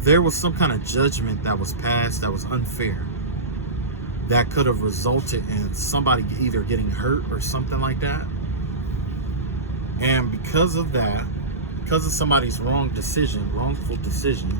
there was some kind of judgment that was passed that was unfair, that could have resulted in somebody either getting hurt or something like that. And because of that, because of somebody's wrongful decision,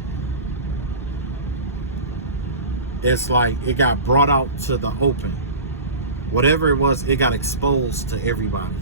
it's like it got brought out to the open. Whatever it was, it got exposed to everybody.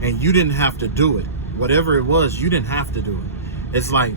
And you didn't have to do it. Whatever it was, you didn't have to do it. It's like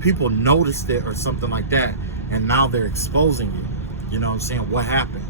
people noticed it or something like that, and now they're exposing you. You know what I'm saying? What happened,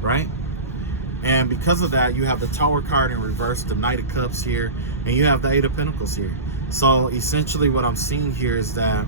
right? And because of that, you have the Tower card in reverse, the Knight of Cups here, and you have the Eight of Pentacles here. So essentially what I'm seeing here is that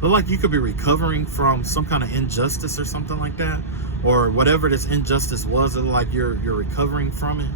Look like you could be recovering from some kind of injustice or something like that, or whatever this injustice was. It looked like you're recovering from it,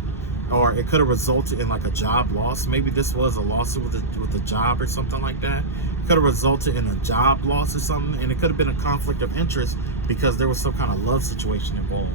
or it could have resulted in like a job loss. Maybe this was a lawsuit with a job or something like that. It could have resulted in a job loss or something, and it could have been a conflict of interest because there was some kind of love situation involved.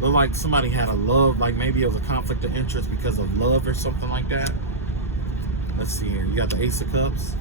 Look like somebody had a love, like maybe it was a conflict of interest because of love or something like that. Let's see here. You got the Ace of Cups,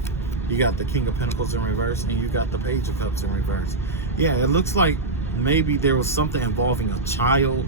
you got the King of Pentacles in reverse, and you got the Page of Cups in reverse. Yeah, it looks like maybe there was something involving a child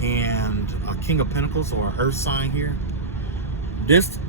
and a King of Pentacles or an Earth sign here.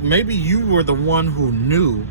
Maybe you were the one who knew.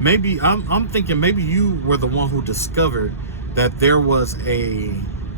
Maybe I'm thinking maybe you were the one who discovered that there was a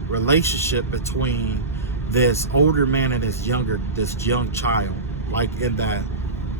relationship between this older man and this young child, like in that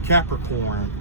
Capricorn,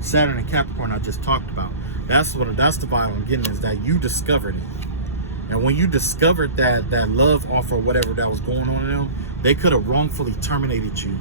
Saturn and Capricorn I just talked about. That's the vibe I'm getting, is that you discovered it. And when you discovered that love offer, whatever that was going on in them, they could have wrongfully terminated you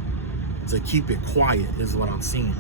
to keep it quiet, is what I'm seeing.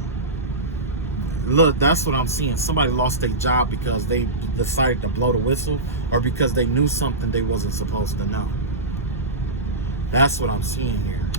Look, that's what I'm seeing. Somebody lost their job because they decided to blow the whistle, or because they knew something they wasn't supposed to know. That's what I'm seeing here.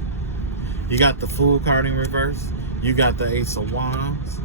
You got the Fool card in reverse. You got the Ace of Wands.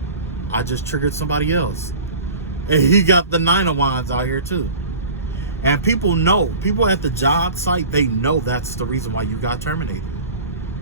I just triggered somebody else. And you got the Nine of Wands out here too. And people know, people at the job site, they know that's the reason why you got terminated.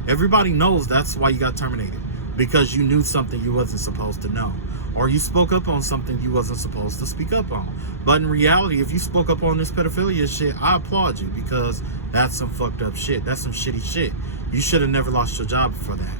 Everybody knows that's why you got terminated. Because you knew something you wasn't supposed to know. Or you spoke up on something you wasn't supposed to speak up on. But in reality, if you spoke up on this pedophilia shit, I applaud you, because that's some fucked up shit. That's some shitty shit. You should have never lost your job for that.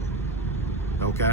Okay?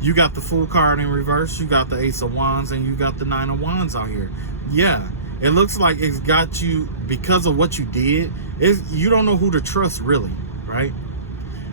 You got the Fool card in reverse. You got the Ace of Wands, and you got the Nine of Wands out here. Yeah. It looks like it's got you, because of what you did, you don't know who to trust, really, right?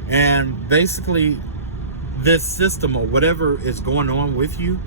And basically, this system or whatever is going on with you,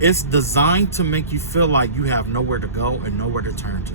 it's designed to make you feel like you have nowhere to go and nowhere to turn to.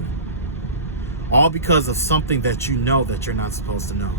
All because of something that you know that you're not supposed to know.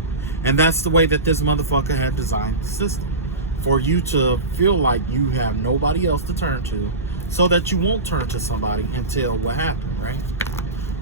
And that's the way that this motherfucker had designed the system. For you to feel like you have nobody else to turn to, so that you won't turn to somebody until what happened, right?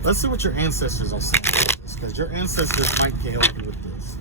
Let's see what your ancestors are saying about this, because your ancestors might can help you with this.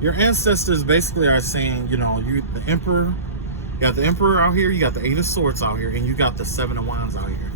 Your ancestors basically are saying, you know, you got the Emperor out here, you got the Eight of Swords out here, and you got the Seven of Wands out here.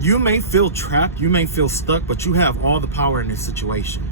You may feel trapped, you may feel stuck, but you have all the power in this situation.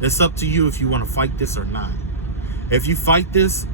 It's up to you if you want to fight this or not. If you fight this,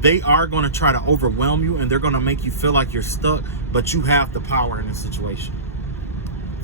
they are going to try to overwhelm you, and they're going to make you feel like you're stuck, but you have the power in this situation.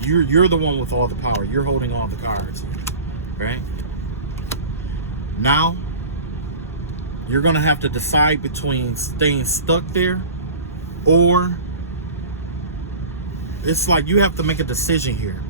You're the one with all the power. You're holding all the cards, right? Now, you're going to have to decide between staying stuck there, or it's like you have to make a decision here,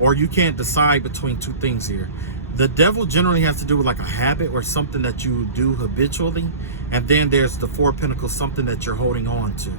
or you can't decide between two things here. The Devil generally has to do with like a habit or something that you do habitually, and then there's the Four of Pentacles, something that you're holding on to.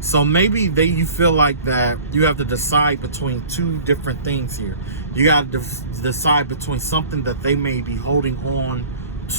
So maybe you feel like that you have to decide between two different things here. You got to decide between something that they may be holding on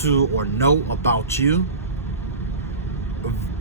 to or know about you,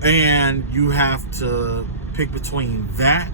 and you have to pick between that,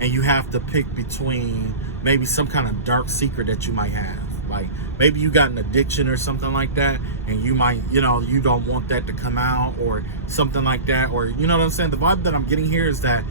and you have to pick between maybe some kind of dark secret that you might have. Like maybe you got an addiction or something like that, and you might, you know, you don't want that to come out or something like that. Or, you know what I'm saying? The vibe that I'm getting here is that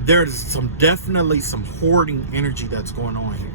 there's definitely some hoarding energy that's going on here.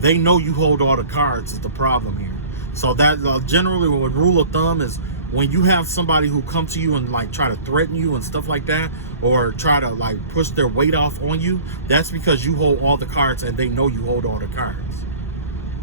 They know you hold all the cards is the problem here. So that generally what rule of thumb is, when you have somebody who come to you and like try to threaten you and stuff like that, or try to like push their weight off on you, that's because you hold all the cards and they know you hold all the cards.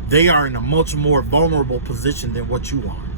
They are in a much more vulnerable position than what you are.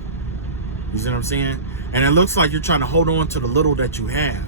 You see what I'm saying? And it looks like you're trying to hold on to the little that you have,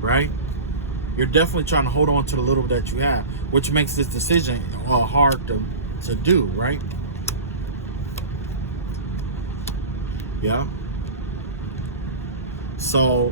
right? You're definitely trying to hold on to the little that you have, which makes this decision hard to do, right? Yeah. So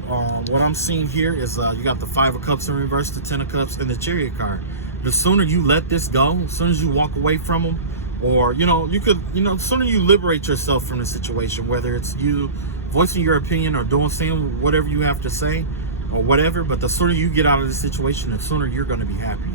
what I'm seeing here is you got the Five of Cups in reverse, the Ten of Cups, and the Chariot card. The sooner you let this go, as soon as you walk away from them, Or, you could, the sooner you liberate yourself from the situation, whether it's you voicing your opinion or saying whatever you have to say or whatever, but the sooner you get out of the situation, the sooner you're going to be happy.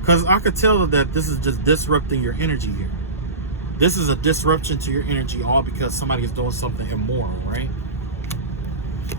Because I could tell that this is just disrupting your energy here. This is a disruption to your energy, all because somebody is doing something immoral, right?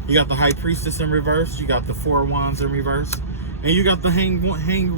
You got the High Priestess in reverse. You got the Four of Wands in reverse. And you got the Hanged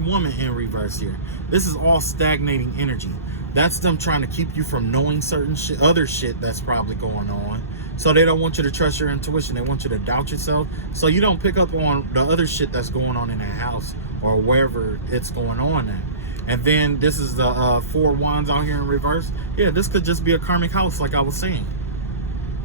Woman in reverse here. This is all stagnating energy. That's them trying to keep you from knowing certain shit, other shit that's probably going on. So they don't want you to trust your intuition. They want you to doubt yourself. So you don't pick up on the other shit that's going on in that house or wherever it's going on at. And then this is the Four Wands out here in reverse. Yeah, this could just be a karmic house, like I was saying.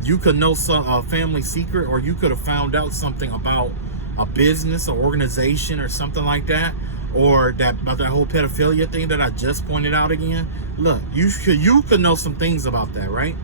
You could know a family secret, or you could have found out something about a business or organization or something like that, or about that whole pedophilia thing that I just pointed out again. Look, you could know some things about that, right?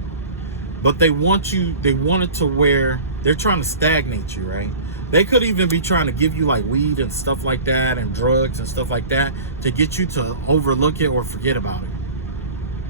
But they want it to where they're trying to stagnate you, right? They could even be trying to give you like weed and stuff like that and drugs and stuff like that to get you to overlook it or forget about it.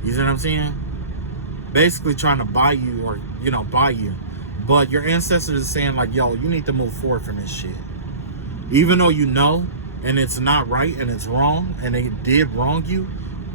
You see what I'm saying? Basically trying to buy you, or buy you. But your ancestors are saying like, yo, you need to move forward from this shit. Even though you know and it's not right and it's wrong and they did wrong you,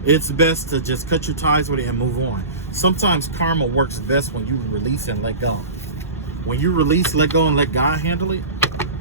it's best to just cut your ties with it and move on. Sometimes karma works best when you release and let go. When you release, let go, and let God handle it,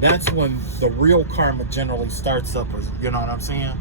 that's when the real karma generally starts up. You know what I'm saying?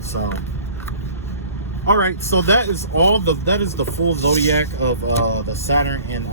So, all right. So that is the full zodiac of the Saturn and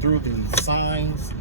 through the signs.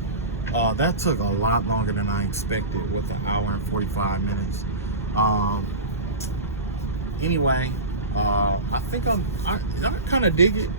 That took a lot longer than I expected, with 1 hour and 45 minutes. Anyway, I think I kind of dig it,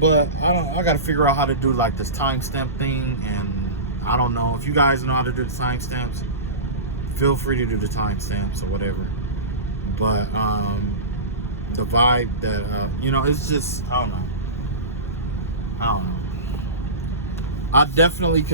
but I got to figure out how to do like this timestamp thing, and I don't know if you guys know how to do the timestamps. Feel free to do the timestamps or whatever. But the vibe that it's just I don't know. I definitely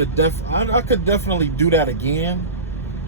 I could definitely do that again,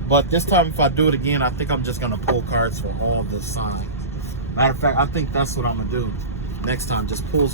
but this time if I do it again, I think I'm just gonna pull cards for all the signs. Matter of fact, I think that's what I'm gonna do next time. Just pull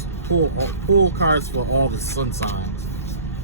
cards for all the sun signs.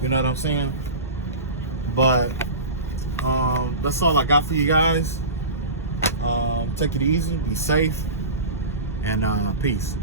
You know what I'm saying? But that's all I got for you guys. Take it easy, be safe, and peace.